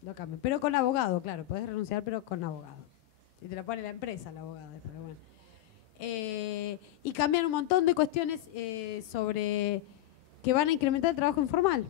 Lo cambian. Pero con abogado, claro, podés renunciar, pero con abogado. Y te lo pone la empresa, el abogado, pero bueno. Y cambian un montón de cuestiones sobre que van a incrementar el trabajo informal.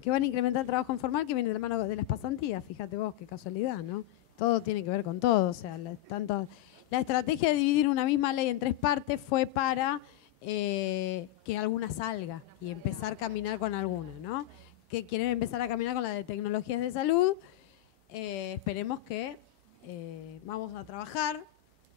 Que viene de la mano de las pasantías. Fíjate vos, qué casualidad, ¿no? Todo tiene que ver con todo. O sea, la estrategia de dividir una misma ley en 3 partes fue para que alguna salga y empezar a caminar con alguna, ¿no? Que quieren empezar a caminar con la de tecnologías de salud. Esperemos que vamos a trabajar,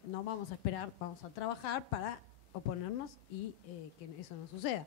no vamos a esperar, vamos a trabajar para oponernos y que eso no suceda.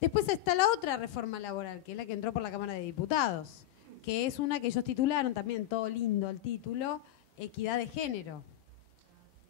Después está la otra reforma laboral, que es la que entró por la Cámara de Diputados, que es una que ellos titularon también, todo lindo el título, equidad de género.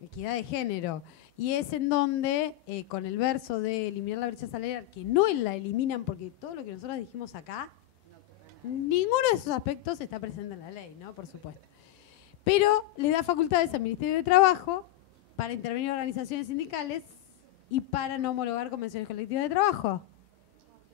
Equidad de género. Y es en donde, con el verso de eliminar la brecha salarial, que no la eliminan porque todo lo que nosotros dijimos acá, ninguno de esos aspectos está presente en la ley, ¿no? Por supuesto. Pero le da facultades al Ministerio de Trabajo para intervenir en organizaciones sindicales y para no homologar convenciones colectivas de trabajo.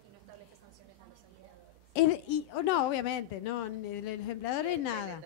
Y no establece sanciones a los empleadores. No, obviamente, no, los empleadores nada.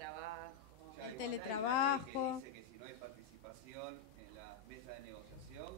El teletrabajo. Que si no hay participación en la mesa de negociación,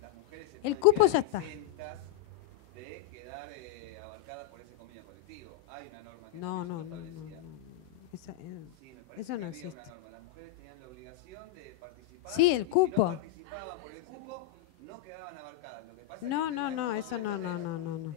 las mujeres se El cupo pueden ya quedar está. exentas de quedar abarcadas por ese convenio colectivo. Hay una norma que No, también no, lo no, no, establecía. no. Sí, me parece Eso no que había existe. una norma. Las mujeres tenían la obligación de participar. Sí, el y cupo. Si no participaban por el cupo, no quedaban abarcadas. Lo que pasa No, es que no, eso no.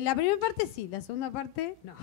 La primera parte sí, la segunda parte no.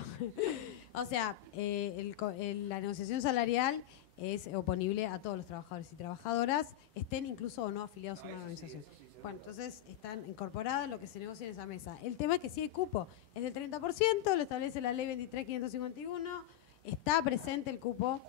O sea, la negociación salarial es oponible a todos los trabajadores y trabajadoras, estén incluso o no afiliados a una organización. Bueno, entonces están incorporadas lo que se negocia en esa mesa. El tema es que sí hay cupo, es del 30%, lo establece la ley 23.551, está presente el cupo,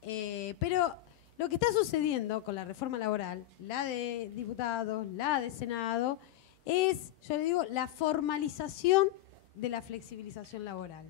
pero lo que está sucediendo con la reforma laboral, la de diputados, la de Senado, es, yo le digo, la formalización de la flexibilización laboral.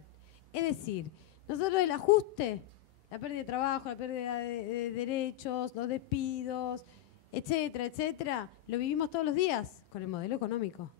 Es decir, nosotros el ajuste, la pérdida de trabajo, la pérdida de derechos, los despidos, etcétera, etcétera, lo vivimos todos los días con el modelo económico.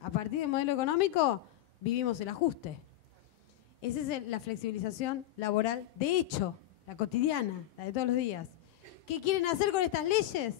A partir del modelo económico vivimos el ajuste. Esa es la flexibilización laboral de hecho, la cotidiana, la de todos los días. ¿Qué quieren hacer con estas leyes?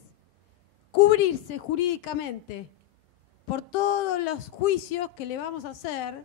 Cubrirse jurídicamente por todos los juicios que le vamos a hacer,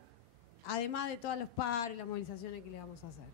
además de todos los paros y las movilizaciones que le vamos a hacer.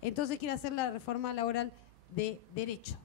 Entonces quiere hacer la reforma laboral de derecho.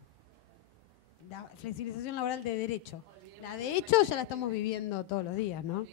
La flexibilización laboral de derecho. La de hecho ya la estamos viviendo todos los días, ¿no? Bueno,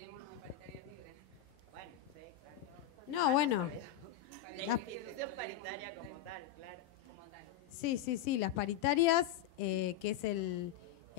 sí, claro. No, bueno. La institución paritaria como tal, claro. Sí, las paritarias, que es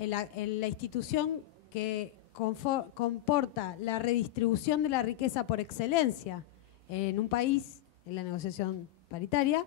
la institución que comporta la redistribución de la riqueza por excelencia en un país, en la negociación paritaria,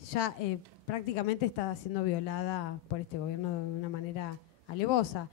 ya prácticamente está siendo violada por este gobierno de una manera alevosa.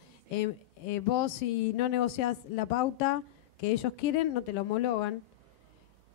Vos si no negociás la pauta que ellos quieren, no te la homologan.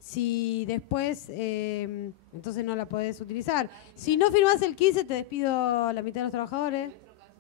Si después, entonces no la podés utilizar. Si no firmás el 15, te despido a la mitad de los trabajadores.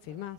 Firmás.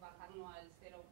Bajarlo al 0,5,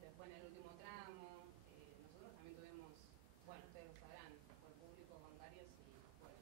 después en el último tramo. Nosotros también tuvimos, bueno, ustedes lo sabrán, por público bancarios y bueno,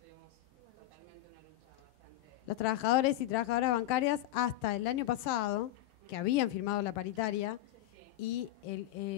tuvimos totalmente una lucha bastante... Los trabajadores y trabajadoras bancarias hasta el año pasado, que habían firmado la paritaria y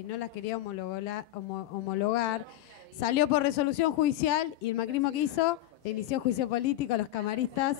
no las quería homologar, salió por resolución judicial y el macrismo que hizo, le inició juicio político a los camaristas.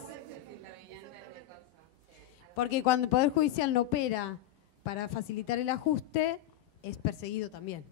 Porque cuando el Poder Judicial no opera para facilitar el ajuste, es perseguido también.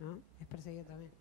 ¿No? Es perseguido también.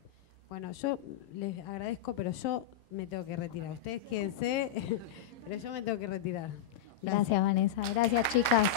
Bueno, yo les agradezco, pero yo me tengo que retirar. Ustedes quédense, pero yo me tengo que retirar. Gracias, Vanessa. Gracias, chicas.